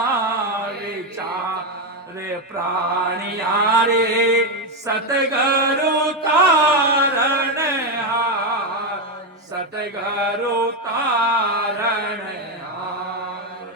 विचार रे प्राणिया रे सतगुरु तारण हार, सतगुरु तारण हार।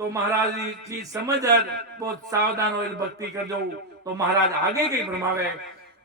तो महाराज की समझ बहुत सावधान हो, भक्ति कर दो। तो महाराज आगे कहीं फरमावे,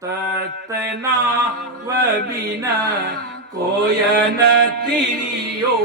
ततना व बिना कोयन तिरियो,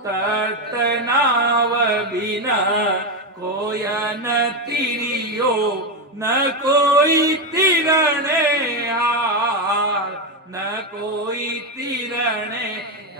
ततना व बिना कोयन तिरियो, न कोई तिरणे हार, न कोई तिरणे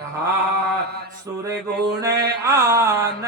हार। सुर गुण आन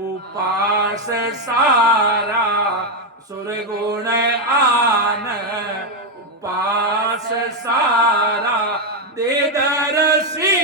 उपास सारा, सुर गुण आन उपास सारा, दे दरसी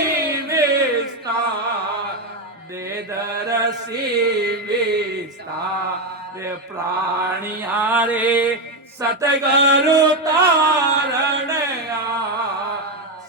विस्तार, दे दरसी विस्तार रे प्राणिया रे सतगुरु तारण हार,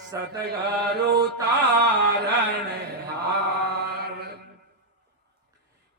सतगुरु तारण हार।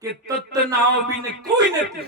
के तत्नाव बिन कोई नहीं,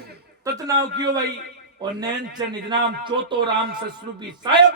तत्नाव क्यों भाई? और नैन च निजनाम चौथो राम सस्रूपी साहेब,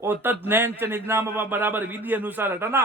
और तत् नैन च निजनाम बराबर विधि अनुसार हटना,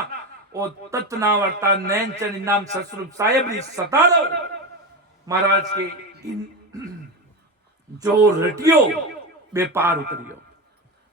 और तत्नाव अर्था नैन च निजनाम सस्रूप साहेब री सतारो। महाराज के इन जो रटियो बेपार उतरियो,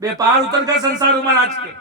बेपार उतर का संसार महाराज के।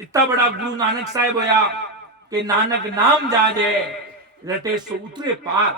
इतना बड़ा गुरु नानक साहेब होया कि नानक नाम जाजे रटे सो उतरे पार,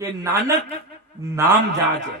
के नानक नाम जाजे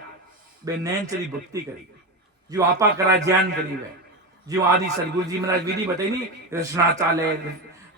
बे नैनचरी भक्ति करी, जो आपा करा ज्ञान करी वे, जो आदि सदगुरु जी महाराज विधि बताई नहीं, रचना चाले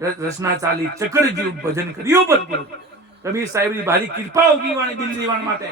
रचना चाली चक्र जीव भजन करियो भरपूर। कबीर साहेब की भारी कृपा होगी वाणी दिल जीवन माते,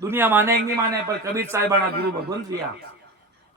दुनिया माने नहीं माने, पर कबीर साहेब आना गुरु भगवंत रिया,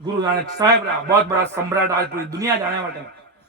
गुरु नानक साहेब रहा बहुत बड़ा सम्राट, आज पूरी दुनिया जाने वाले।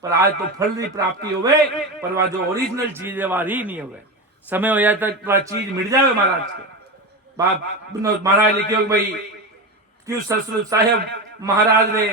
पर आज तो फल की प्राप्ति होवे, पर वह जो ओरिजिनल चीज है वह ही नहीं होवे। समय हो तक वह चीज मिट जावे महाराज के। बाप महाराज लिखियो भाई क्यों ससुर साहेब महाराज रे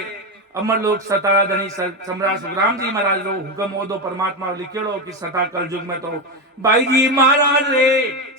अमर लोक सता धनी सम्राट सुखराम जी महाराज रो हुक्म हो दो परमात्मा लिखेड़ो कि सता कल युग में तो भाई जी महाराज रे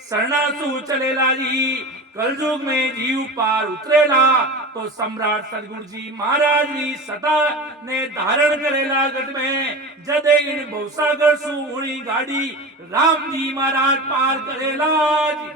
शरणासु चलेला जी, कल युग में जीव पार उतरेला। तो सम्राट सदगुरु जी महाराज जी सता ने धारण करेला गट में, जदे इन भवसागर सु उड़ी गाड़ी राम जी महाराज पार करेला जी।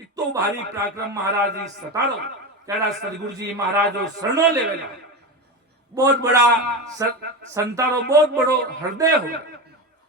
इतो भारी पराक्रम महाराज जी सतारो केड़ा सदगुरु जी महाराज रो शरणो लेवेला। बहुत बड़ा संतारो बहुत बड़ो हृदय हो।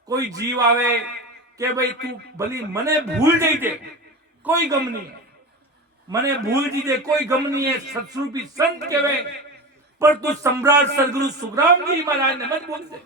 कोई जीव आवे के भाई तू भली मने भूल जाई दे, कोई गम नहीं, मने भूल जी दे कोई गम नहीं है, सत्स्वरूपी संत केवे, पर तू सम्राट सदगुरु सुखराम जी महाराज ने मत भूल दे,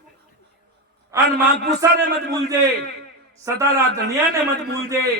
अन महापुरुषा ने मत भूल दे, सतारा धनिया ने मत भूल दे।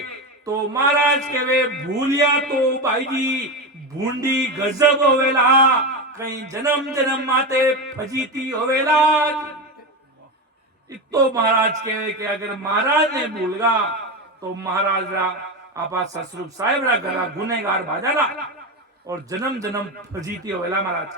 तो महाराज केवे भूलिया तो भाई जी भूंडी गजब होवेला, कहीं जन्म जन्म माते फजीती होवेला। इतो महाराज कहे कि अगर महाराज ने भूलगा तो महाराज रा आपा ससुर साहेब रा गला गुनेगार भाजाला और जन्म जन्म फजीती होवेला। महाराज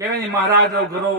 कहे नहीं महाराज रो घरो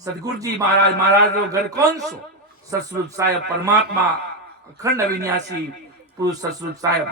सदगुरु जी महाराज रो घर कौन सो? ससुर साहेब परमात्मा अखंड अविनाशी पुरुष ससुर साहेब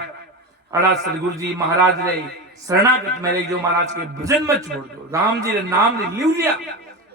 अड़ा सदगुरु जी महाराज रे शरणागत मेरे जो महाराज के भजन मत छोड़ दो, राम जी रे नाम ने लिव लिया,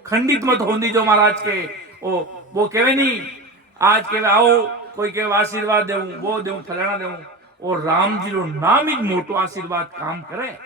खंडित मत होंदी जो महाराज के वो कहे नहीं आज के आओ कोई के आशीर्वाद देऊं वो देऊं फलाना देऊं, और राम जी रो नाम ही मोटो आशीर्वाद काम करे।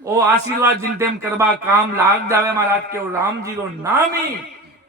ओ आशीर्वाद जिन टेम करबा काम लाग जावे महाराज के, और राम जी रो नाम ही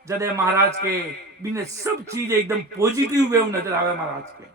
जदे महाराज के बिने सब चीजें एकदम पॉजिटिव वे नजर आवे महाराज के।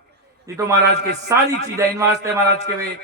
ये तो महाराज के सारी चीजें इन वास्ते महाराज के वे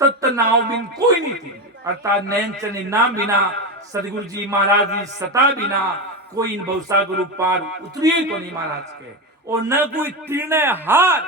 तत्व नाव बिन कोई नहीं थी, अर्थात नैन चनी नाम बिना सदगुरु जी महाराज जी सता बिना कोई इन भवसागर पार उतरी को नहीं महाराज के, और न कोई तीर्णय हार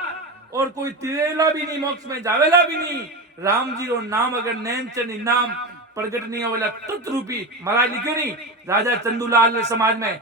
और कोई तिरेला भी नहीं, मोक्ष में जावेला भी नहीं। राम जी रो नाम अगर नैन चनी नाम प्रगट नहीं होवेला तत् रूपी, महाराज लिखे नहीं राजा चंदूलाल ने समाज में,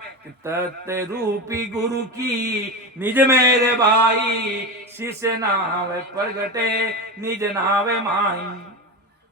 तत् रूपी गुरु की निज मेरे भाई, शिष्य नावे प्रगटे निज नावे माई।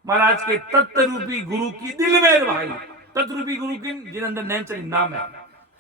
महाराज के तत्व रूपी गुरु की दिल में भाई, तत्व रूपी गुरु की जिन अंदर नैन चनी नाम है,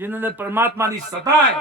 जिन अंदर परमात्मा की सत्ता है,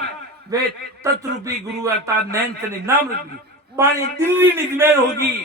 वे तत्व रूपी गुरु अर्थात नैन चनी नाम रूपी बाणी दिल्ली निजमेर होगी।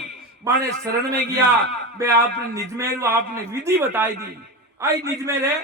बाणे शरण में गया बे आपने निजमेर आपने विधि बताई दी, आई निजमेर है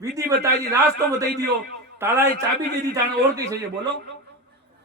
विधि बताई दी, रास्ता बताई दियो, ताला चाबी दे दी थाने, और कैसे ये बोलो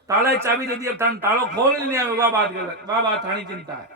ताला चाबी दे दी, अब थाने तालो खोल नहीं आवे, वाह बात गलत, वाह बात थानी चिंता है।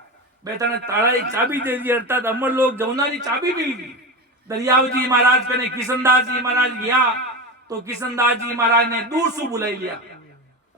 बे थाने ताला चाबी दे दी अर्थात अमर लोग जमुना की चाबी मिल गई। दरियाव जी महाराज कने किशनदास जी महाराज गया तो किशनदास जी महाराज ने दूर से बुलाई लिया,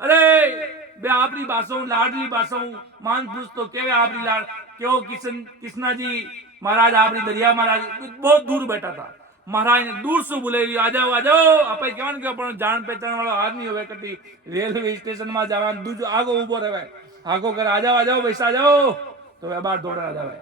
अरे बे आपरी बासों लाडली बासों मान पुरुष तो केवे आपरी लाड क्यों किशना जी महाराज आपरी दरिया महाराज बहुत दूर बैठा था। महाराज ने दूर से बुलाई लिया, आ जाओ आपे केवन के पण जान पहचान वालो आदमी होवे कटी रेलवे स्टेशन में जावान दूज आगो उभो रहवे, आगो कर आ जाओ वैसा आ जाओ तो वे बार दौड़ा जावे।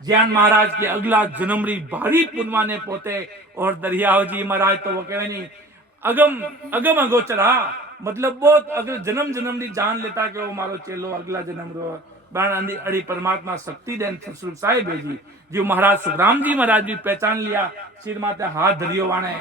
ज्ञान महाराज के अगला जन्मरी भारी पुनवा ने पोते और दरियाव जी महाराज तो वो कहे नहीं अगम अगोचरा, मतलब बहुत अगर जन्म री जान लेता कि वो मारो चेलो अगला जन्म रो बाण अड़ी परमात्मा शक्ति देन ससुर साहेब भेजी। जो महाराज सुखराम जी महाराज भी पहचान लिया, सिर माथे हाथ धरियो वाणे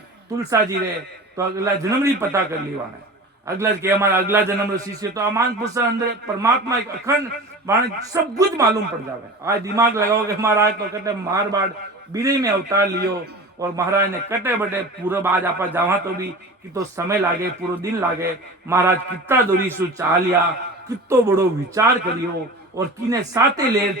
तुलसा जी रे तो अगला जन्म री पता कर ली वाणे, अगला के हमारा अगला जन्म रो शिष्य तो अमान पुरुष अंदर परमात्मा एक अखंड बाण सब कुछ मालूम पड़ जावे। आज दिमाग लगाओ कि महाराज तो कहते मार बाड़ बीड़ी में अवतार लियो और महाराज ने कटे बटे पूरा आज आप जावा तो भी कि तो समय लागे पूरा दिन लागे। महाराज कितना दूरी सु चालिया, कितो बड़ो विचार करियो और किने साथे लेर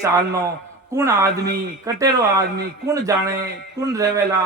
चालनो, कौन आदमी कटेरो आदमी कौन जाने कौन रेवेला,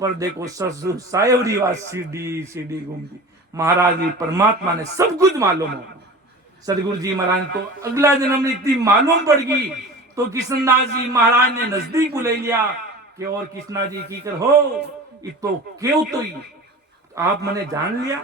पर देखो ससुर साहेबरी बात सीधी घूमती। महाराज जी परमात्मा ने सब कुछ मालूम हो। सदगुरु जी महाराज तो अगला जन्म इतनी मालूम पड़ गई तो किशनदास जी महाराज ने नजदीक बुला लिया कि और कृष्णा जी की कर हो तो क्यों तो आप मैंने जान लिया,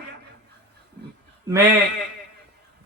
मैं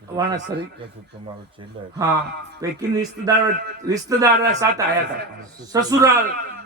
वाना सरी हाँ लेकिन रिश्तेदार साथ आया था,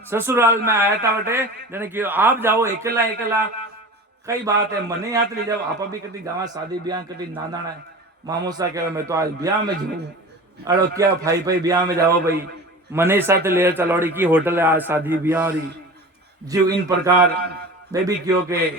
ससुराल में आया था बटे जने कि आप जाओ अकेला कई बात है मने याद ले जाओ, आप भी कटी जावा शादी ब्याह कटी नाना है मामोसा कह मैं तो आज ब्याह में जाऊं, अरे क्या भाई ब्याह में जाओ भाई मने साथ ले चलोड़ी की होटल है आज शादी ब्याह रही जीव इन प्रकार मैं भी क्यों के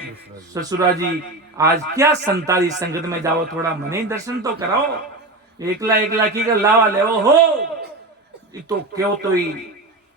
ससुरा जी आज क्या संताली संगत में जाओ, थोड़ा मने दर्शन तो कराओ, एकला की कर लावा ले हो तो क्यों तो ही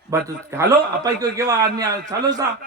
बत हालो अपा क्यों केवा आदमी चालो सा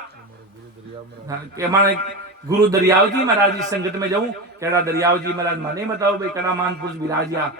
के माने गुरु दरियाव जी महाराज जी संगत में जाऊं, कह दरियाव जी महाराज माने बताओ भाई कड़ा मानपुरुष विराजिया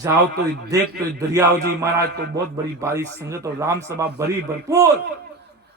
जाओ तो देख तो दरियाव जी महाराज तो बहुत बड़ी बारी संगत और राम सभा बड़ी भरपूर,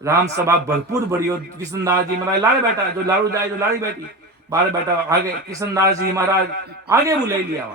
राम सभा भरपूर बड़ी और किशनदास जी महाराज लाड़े बैठा जो लाड़ू जाए जो लाड़ी बैठी बाहर बैठा आगे किशनदास जी महाराज आगे बुला लिया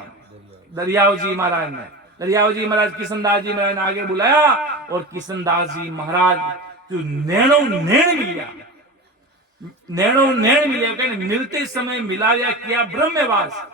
दरियाव जी महाराज ने, दरियाव जी महाराज किशनदास जी महाराज ने आगे बुलाया और किशनदास जी महाराज जो नैनो नैन मिलिया मिलते समय मिला लिया किया ब्रह्मवास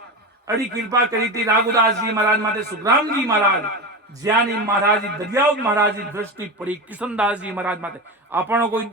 अड़ी कृपा करी थी राघुदास जी महाराज माते सुखराम जी महाराज ज्ञानी महाराज दरियाव महाराज की दृष्टि पड़ी किशनदास जी महाराज माते अपनो कोई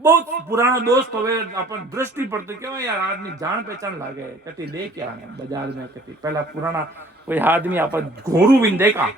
बहुत पुराना दोस्त होवे अपन दृष्टि पड़ती क्यों यार आदमी जान पहचान लागे कटी लेके आने बाजार में कटी पहला पुराना कोई आदमी अपन घोरू भी देखा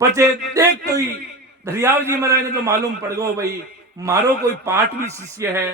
पचे देख तो ही दरियाव जी महाराज ने तो मालूम पड़ गो भाई मारो कोई पाठ भी शिष्य है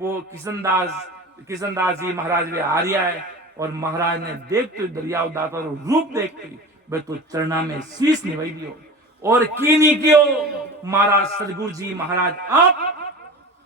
वो किशनदास जी महाराज वे आर्या है और महाराज ने देखते दरियाव दाता रूप देखते वे तो चरणा में शीश निभाई दियो और की नहीं कियो महाराज सदगुरु जी महाराज आप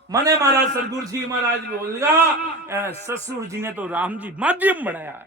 मने महाराज सदगुरु जी महाराज बोलेगा ससुर जी ने तो राम जी माध्यम बनाया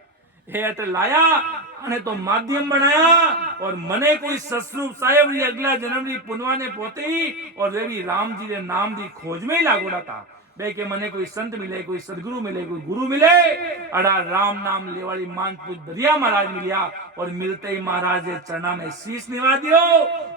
हेठ लाया अने तो माध्यम बनाया और मने कोई ससुर साहेब री अगला जन्म री पुनवा ने पोते और वे भी राम जी ने नाम दी खोज में ही लागोड़ा था बे के मने कोई संत मिले कोई सदगुरु मिले कोई गुरु मिले अड़ा राम नाम लेवाली मानपुर दरिया महाराज मिलिया और मिलते ही महाराज ने चरणा में शीश निभा दियो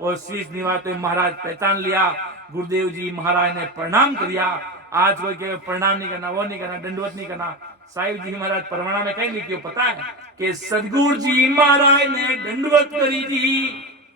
और शीश निभाते महाराज पहचान लिया गुरुदेव जी महाराज ने प्रणाम किया। आज कोई के प्रणाम नहीं करना वो नहीं करना दंडवत नहीं करना साहिब जी महाराज परवाना में कहीं लिखियो पता है कि सदगुरु जी महाराज ने दंडवत करी जी,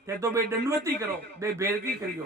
ते तो बे दंडवती करो, बे बेरकी करियो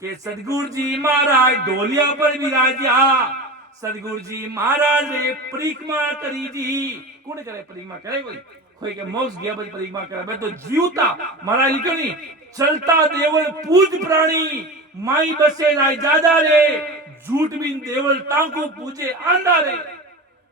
कि सदगुरु जी महाराज ढोलिया पर विराजा, सदगुरु जी महाराज ने परिक्रमा करी जी। कौन करे परिक्रमा? करे कोई के मोक्ष गया बज परिक्रमा करे? मैं तो जीवता महाराज लिखो नहीं, चलता देवल पूज प्राणी, माई बसे राय ज्यादा रे, झूठ बिन देवल तांको पूजे आंदा रे।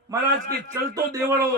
महाराज के चलतो देवड़ो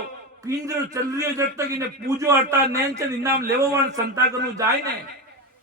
पिंजरो चल रही हो जब तक इन्हें पूजो अर्थात नैनचन इनाम लेवो वन संता कनु जाए ने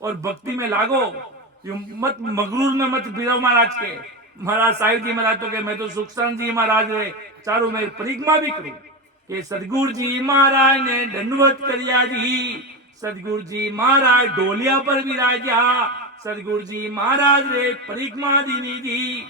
और भक्ति में लागो, यो मत मगरूर में मत बिरो महाराज के। महाराज साहिब जी महाराज तो के मैं तो सुखसान जी महाराज रे चारों में परिक्रमा भी करूं कि सदगुरु जी महाराज ने दंडवत करिया जी, सदगुरु जी महाराज ढोलिया पर विराजा, सदगुरु जी महाराज रे परिक्रमा दीनी जी,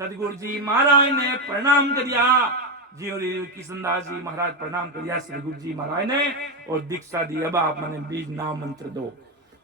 सदगुरु जी महाराज ने प्रणाम करिया जी। और किशनदास जी महाराज प्रणाम करिया सदगुरु जी महाराज ने और दीक्षा दी, अब आप मने बीज नाम मंत्र दो।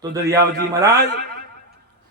तो दरियाव जी महाराज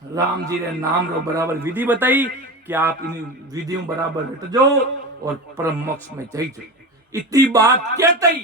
राम जी ने नाम रो बराबर विधि बताई कि आप इन विधियों बराबर रट जाओ और परम मोक्ष में जाइए। इतनी बात कहते ही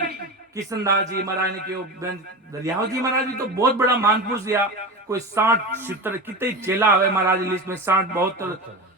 किशनदास जी महाराज ने क्यों, दरियाव जी महाराज भी तो बहुत बड़ा महापुरुष दिया, कोई 60-70 कितने चेला हवे महाराज लिस्ट में, 60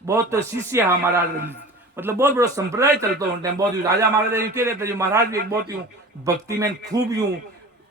बहुत शिष्य है महाराज, मतलब बहुत बड़ा संप्रदाय चलता है। बहुत राजा महाराज कह रहे थे महाराज भी एक बहुत यूं भक्ति में खूब यूं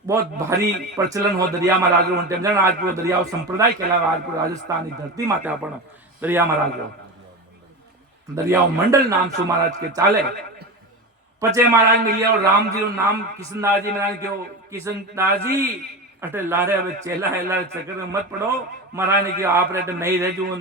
बहुत भारी प्रचलन हो दरिया महाराज रो टाइम जन आज पूरा दरिया संप्रदाय कहलावे, आज पूरा राजस्थान की धरती माते आपण दरिया महाराज रो दरिया मंडल नाम सु महाराज के चाले। पचे महाराज मिलिया और राम जी रो नाम किशनदास जी महाराज क्यों, किशनदास जी अटे लारे अब चेला है लारे चक्कर में मत पड़ो। महाराज ने कहा आप रे नहीं रह जून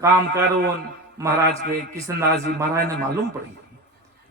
काम करो। महाराज के किशनदास जी महाराज ने मालूम पड़ी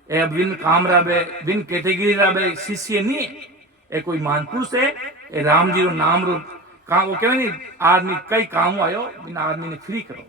ए बिन काम राबे बिन कैटेगरी राबे शिष्य नहीं ए कोई महापुरुष है, ए राम जी रो नाम रो काम वो कहवे नहीं आदमी कई काम आयो बिना आदमी ने फ्री करो।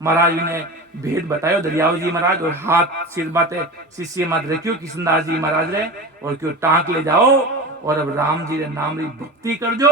महाराज ने भेद बतायो दरियाव जी महाराज और हाथ सिर बाते शिष्य मत रखियो किशनदास जी महाराज रे और क्यों टांक ले जाओ और अब राम जी रे नाम री भक्ति कर जो,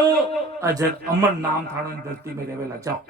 अजर अमर नाम थानो धरती में रेवेला जाओ।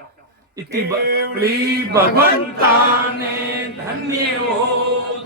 इतनी बड़ी भगवंता ने धन्य हो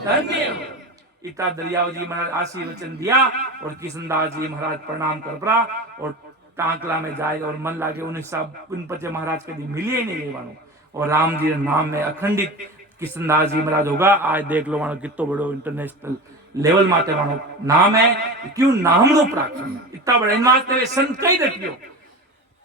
इतना दरियाव जी महाराज आशीर्वचन दिया और किशनदास जी महाराज प्रणाम कर पड़ा और टांकला में जाए और मन लागे उन्हें सब उन पचे महाराज कभी मिलिए नहीं लेवानो और राम जी नाम में अखंडित किशनदास जी महाराज होगा। आज देख लो वानो कितो बड़ो इंटरनेशनल लेवल माते वानो नाम है, क्यों नाम रो प्राचीन इतना बड़ा इन वास्ते संत कई रखियो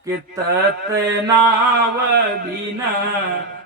कि ततनाव बिना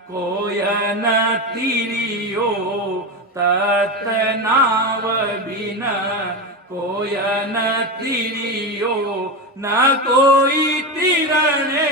कोय न तीरियो, ततनाव बिना कोय न तीरियो, न कोई तीरने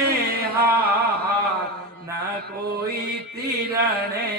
हार, न कोई तीरने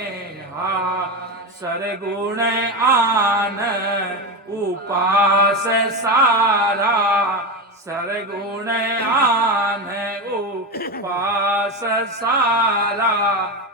हार। सरगुण आन उपास सारा, सरगुण आन उपास सारा,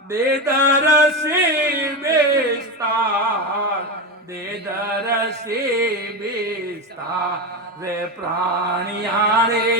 बेदर से बेस्तार, बेदर से बेस्तार रे प्राणिया रे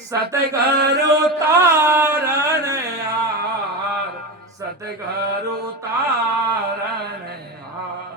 सतगरु तारण यार, सतगरु तारण यार।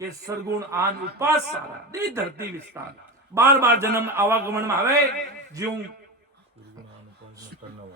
के सरगुण आन उपास सारा दे धरती विस्तार, बार बार जन्म आवागमन में आवे ज्यों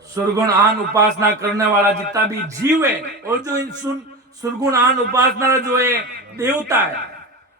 सुरगुण आन उपासना करने वाला जितना भी जीव है और जो इन सुरगुण आन उपासना जो है देवता है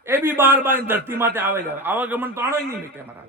ये भी बार बार इन धरती माते आवे जावे, आवागमन तो आनो ही नहीं मिटे महाराज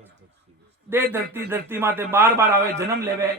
दे धरती माते बार बार आवे जन्म लेवे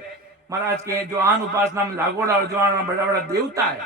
महाराज के। जो आन उपासना में लागोड़ा और जो आना बड़ा बड़ा देवता है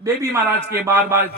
वे भी महाराज के बार बार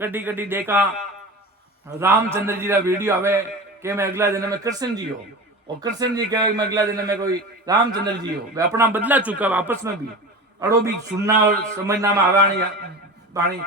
कटी कटी देखा रामचंद्र जी का वीडियो आवे कि मैं अगला जन्म में कृष्ण जी हो और कृष्ण जी कहे मैं अगला जन्म में कोई रामचंद्र जी हो। वे अपना बदला चुका आपस में भी अड़ो भी सुनना और समझना में आवाणी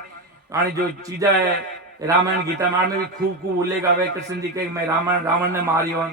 जो चीजा है रामायण गीता में भी खूब खूब उल्लेख आवे। कृष्ण जी कहे मैं रावण ने मारियो,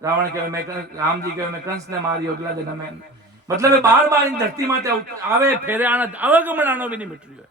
रावण कहे मैं राम जी कहे मैं कंस ने मारियो अगला जन्म में। मतलब बार बार इन धरती माते आवे फेरे आना आवागमन आनो भी नहीं मिट रही है।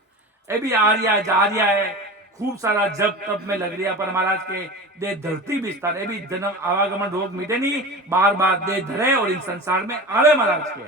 ये भी आर्या है जारिया है खूब सारा जब तब में लग रहा पर महाराज के दे धरती विस्तार ये भी जन्म आवागमन रोग मिटे नहीं, बार बार दे धरे और इन संसार में आवे महाराज के।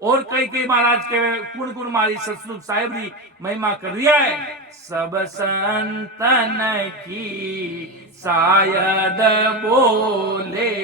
और कई कई महाराज कहे कुण कुण मारी सतस्वरूप साहेब री महिमा कर रिया है। सब संतन की शायद बोले,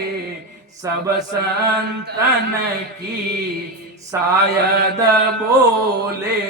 सब संतन की शायद बोले,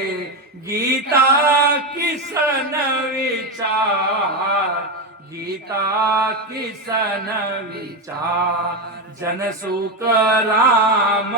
गीता किसन विचार, गीता किसन विचार, जन सुख राम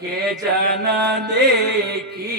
के जन देखी,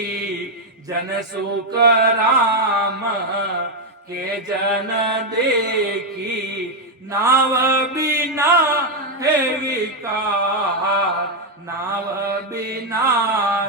जन सुख राम के जन देखी, नाव बिना है विकार, नाव बिना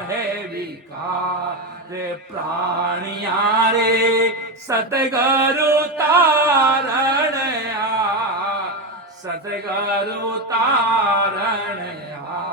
है विकार, रे प्राणिया रे सतगुरु तारण आ, सतगुरु तारण आ।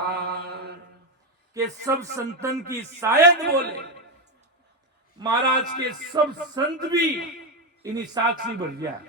के सब संतन की शायद बोले, महाराज के सब संत भी इन्हीं साक्षी बन गया।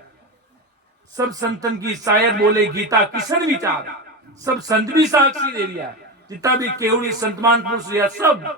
सब संतन की शायद बोले, गीता किसन विचार, सब संत भी साक्षी दे दिया, जितना भी केवली संतमान पुरुष रिया सब।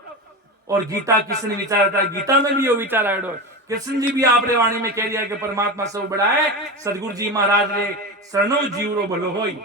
और गीता किसने विचारा था, गीता में भी वो विचार आयो। कृष्ण जी भी आपरे वाणी में कह दिया कि परमात्मा सब बड़ा है। सदगुरु जी महाराज रे शरणो जीवरो भलो होई,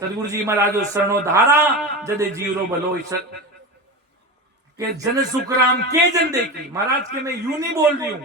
सदगुरु जी महाराज शरणो धारा जदे जीवरो भलो होई। के जन सुखराम के जन देखी, महाराज के मैं यूं नहीं बोल रही हूं,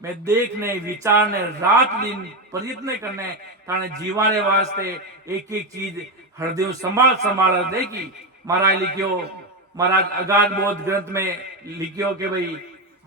मैं देखने विचारने रात दिन प्रयत्न करने थाने जीवाने वास्ते एक एक चीज हृदय संभाल संभाल देखी। महाराज लिखियो, महाराज अगाध बोध ग्रंथ में लिखियो कि भाई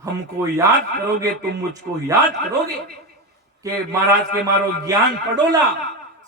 हमको याद करोगे तुम मुझको याद करोगे, के महाराज के मारो ज्ञान पढ़ोला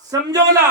समझोला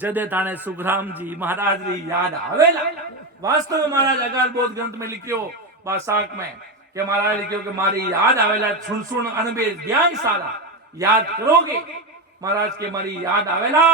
जदे थाने सुखराम जी महाराज री याद आवेला। वास्तव में महाराज अगाध बोध ग्रंथ में लिखियो बासाक में कि महाराज लिखियो कि मारी याद आवेला, सुन सुन अनबे ज्ञान सारा याद करोगे। महाराज के मारी याद आवेला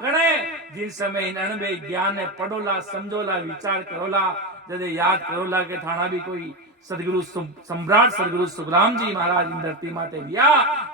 कड़े जिन समय इन अनबे ज्ञान ने पढ़ोला समझोला विचार करोला जदे याद करोला के थाना भी कोई सदगुरु सम्राट सदगुरु सुखराम जी महाराज इन धरती माते लिया,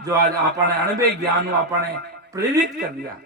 जो आज आपने अनबे ज्ञान आपने प्रेरित कर दिया।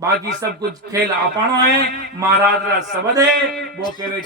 बाकी सब कुछ खेल आपनो है, महाराज रा शब्द है वो केवे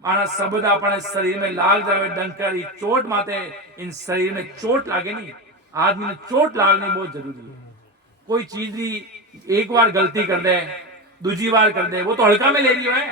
माना शब्द अपने शरीर में लाग जावे डंकर चोट माते, इन शरीर में चोट लागे नहीं, आदमी ने चोट लागनी बहुत जरूरी है। कोई चीज भी एक बार गलती कर दे दूसरी बार कर दे वो तो हल्का में ले लियो है,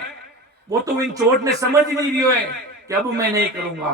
वो तो इन चोट ने समझ ही नहीं लियो है कि अब मैं नहीं करूंगा,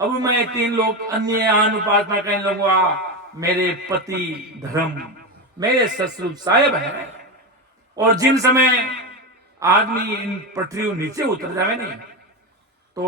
अब मैं 3 लोग अन्य अनुपातना कहने लगूंगा, मेरे पति धर्म मेरे ससुर साहेब है। और जिन समय आदमी इन पटरियों नीचे उतर जावे नहीं तो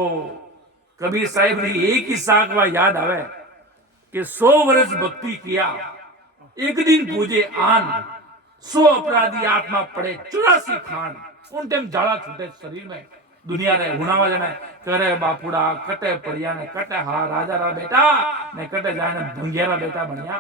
कबीर साहिब ने एक ही साखवा याद आवे कि 100 वर्ष भक्ति किया, एक दिन पूजे आन, 100 अपराधी आत्मा पड़े 84 खान, उन टाइम जाला छूटे शरीर में दुनिया रे हुणावा जाने करे बापुड़ा कटे पड़िया ने कटे हा राजा रा बेटा ने कटे जाने भंगियारा बेटा बनिया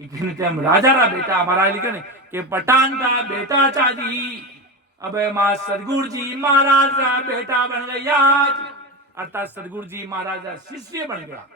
कि टाइम राजा रा बेटा हमारा लिखे ने कि पठान का बेटा चाजी अबे मां सदगुरु जी महाराज का बेटा बन गया, अर्थात सदगुरु जी महाराज का शिष्य बन गया,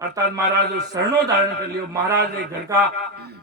अर्थात महाराज शरणो धारण कर लियो, महाराज घर का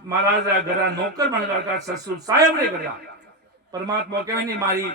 महाराज घर का नौकर बन गया, ससुर साहेब ने गया। परमात्मा कहे नहीं मारी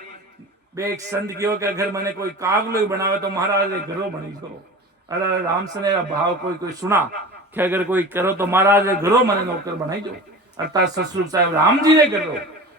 बे एक संत कियो के घर मैंने कोई कागलो बनावे तो महाराज घरों बनी करो। अरे राम सने का भाव कोई कोई सुना कि अगर कोई करो तो महाराज घरों मैंने नौकर बनाई दो, अर्थात ससुर साहेब राम जी ने करो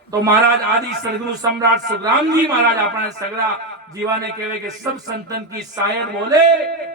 तो महाराज आदि सदगुरु सम्राट सुखराम जी महाराज अपने सगड़ा जीवा ने कहे कि सब संतन की शायर बोले,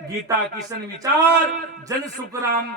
गीता किसन विचार, जन सुख राम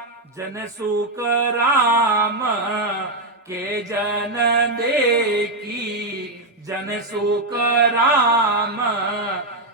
के जन देखी, जन सुख राम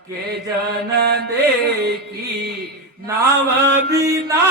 के जन देखी, नाव बिना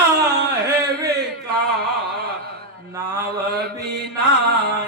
है विकार, नाव बिना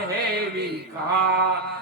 है विकार,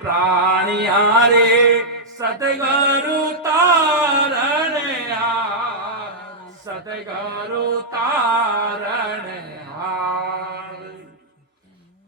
प्राणिया रे सतगुरु तारण आ, सतगुरु तारण आ।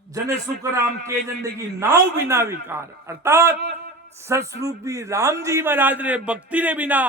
जन सुख राम के जिंदगी नाव बिना विकार, अर्थात सस्वरूपी राम जी महाराज रे भक्ति रे बिना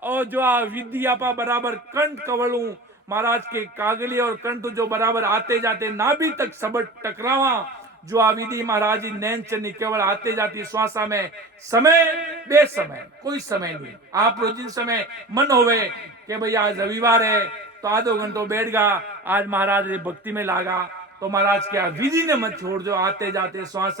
और जो आ विद्या पा बराबर कंठ कवलू महाराज के कागली और कंठ जो बराबर आते जाते नाभि तक सबट टकरावा, जो आ विधि महाराज जी नैन चन्नी केवल आते जाती श्वासा में समय બે સમય, કોઈ સમય નહીં। आप लोग जिन समय मन होवे कि भाई आज रविवार है तो आधो घंटो बैठ गा, आज महाराज भक्ति में लागा, तो महाराज के विधि ने मत छोड़ दो। आते जाते श्वास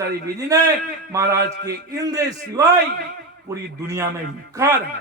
वाली विधि ने महाराज के इंद्र सिवाय पूरी दुनिया में विकार है।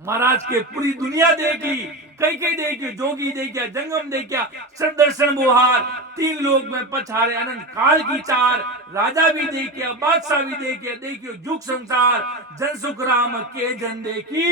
महाराज के पूरी दुनिया देखी, कई देखी, जोगी देखिया, जंगम देखिया, सदर्शन बोहार, 3 लोक में पछारे, अनंत काल की 4 राजा भी देखिया, बादशाह भी देखिया, देखियो जुग संसार, जन सुख राम के जन देखी,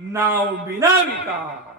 नाव बिना विकार।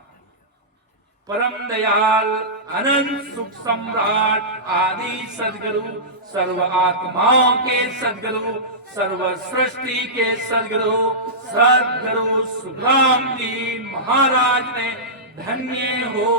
परम दयाल अनंत सुख सम्राट आदि सदगुरु, सर्व आत्माओं के सदगुरु, सर्व सृष्टि के सदगुरु, सदगुरु सुखराम जी महाराज ने धन्य हो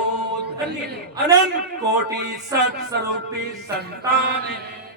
धन्य, अनंत कोटि सत स्वरूपी संतान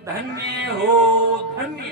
धन्य हो धन्य।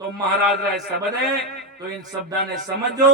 तो महाराज राय शब्द है, तो इन शब्दा ने समझो,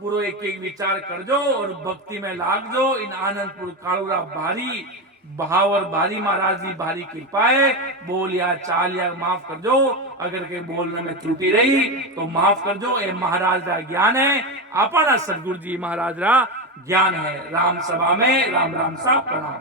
पूरो एक एक विचार कर जो और भक्ति में लाग जो। इन आनंदपुर कालूरा भारी भाव और भारी महाराज जी भारी कृपा है। बोल या चाल या माफ कर जो, अगर के बोलने में त्रुटि रही तो माफ कर जो। ये महाराज रा ज्ञान है, अपना सदगुरु जी महाराज रा ज्ञान है। राम सभा में राम राम सा प्रणाम।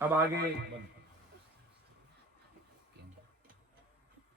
अब आगे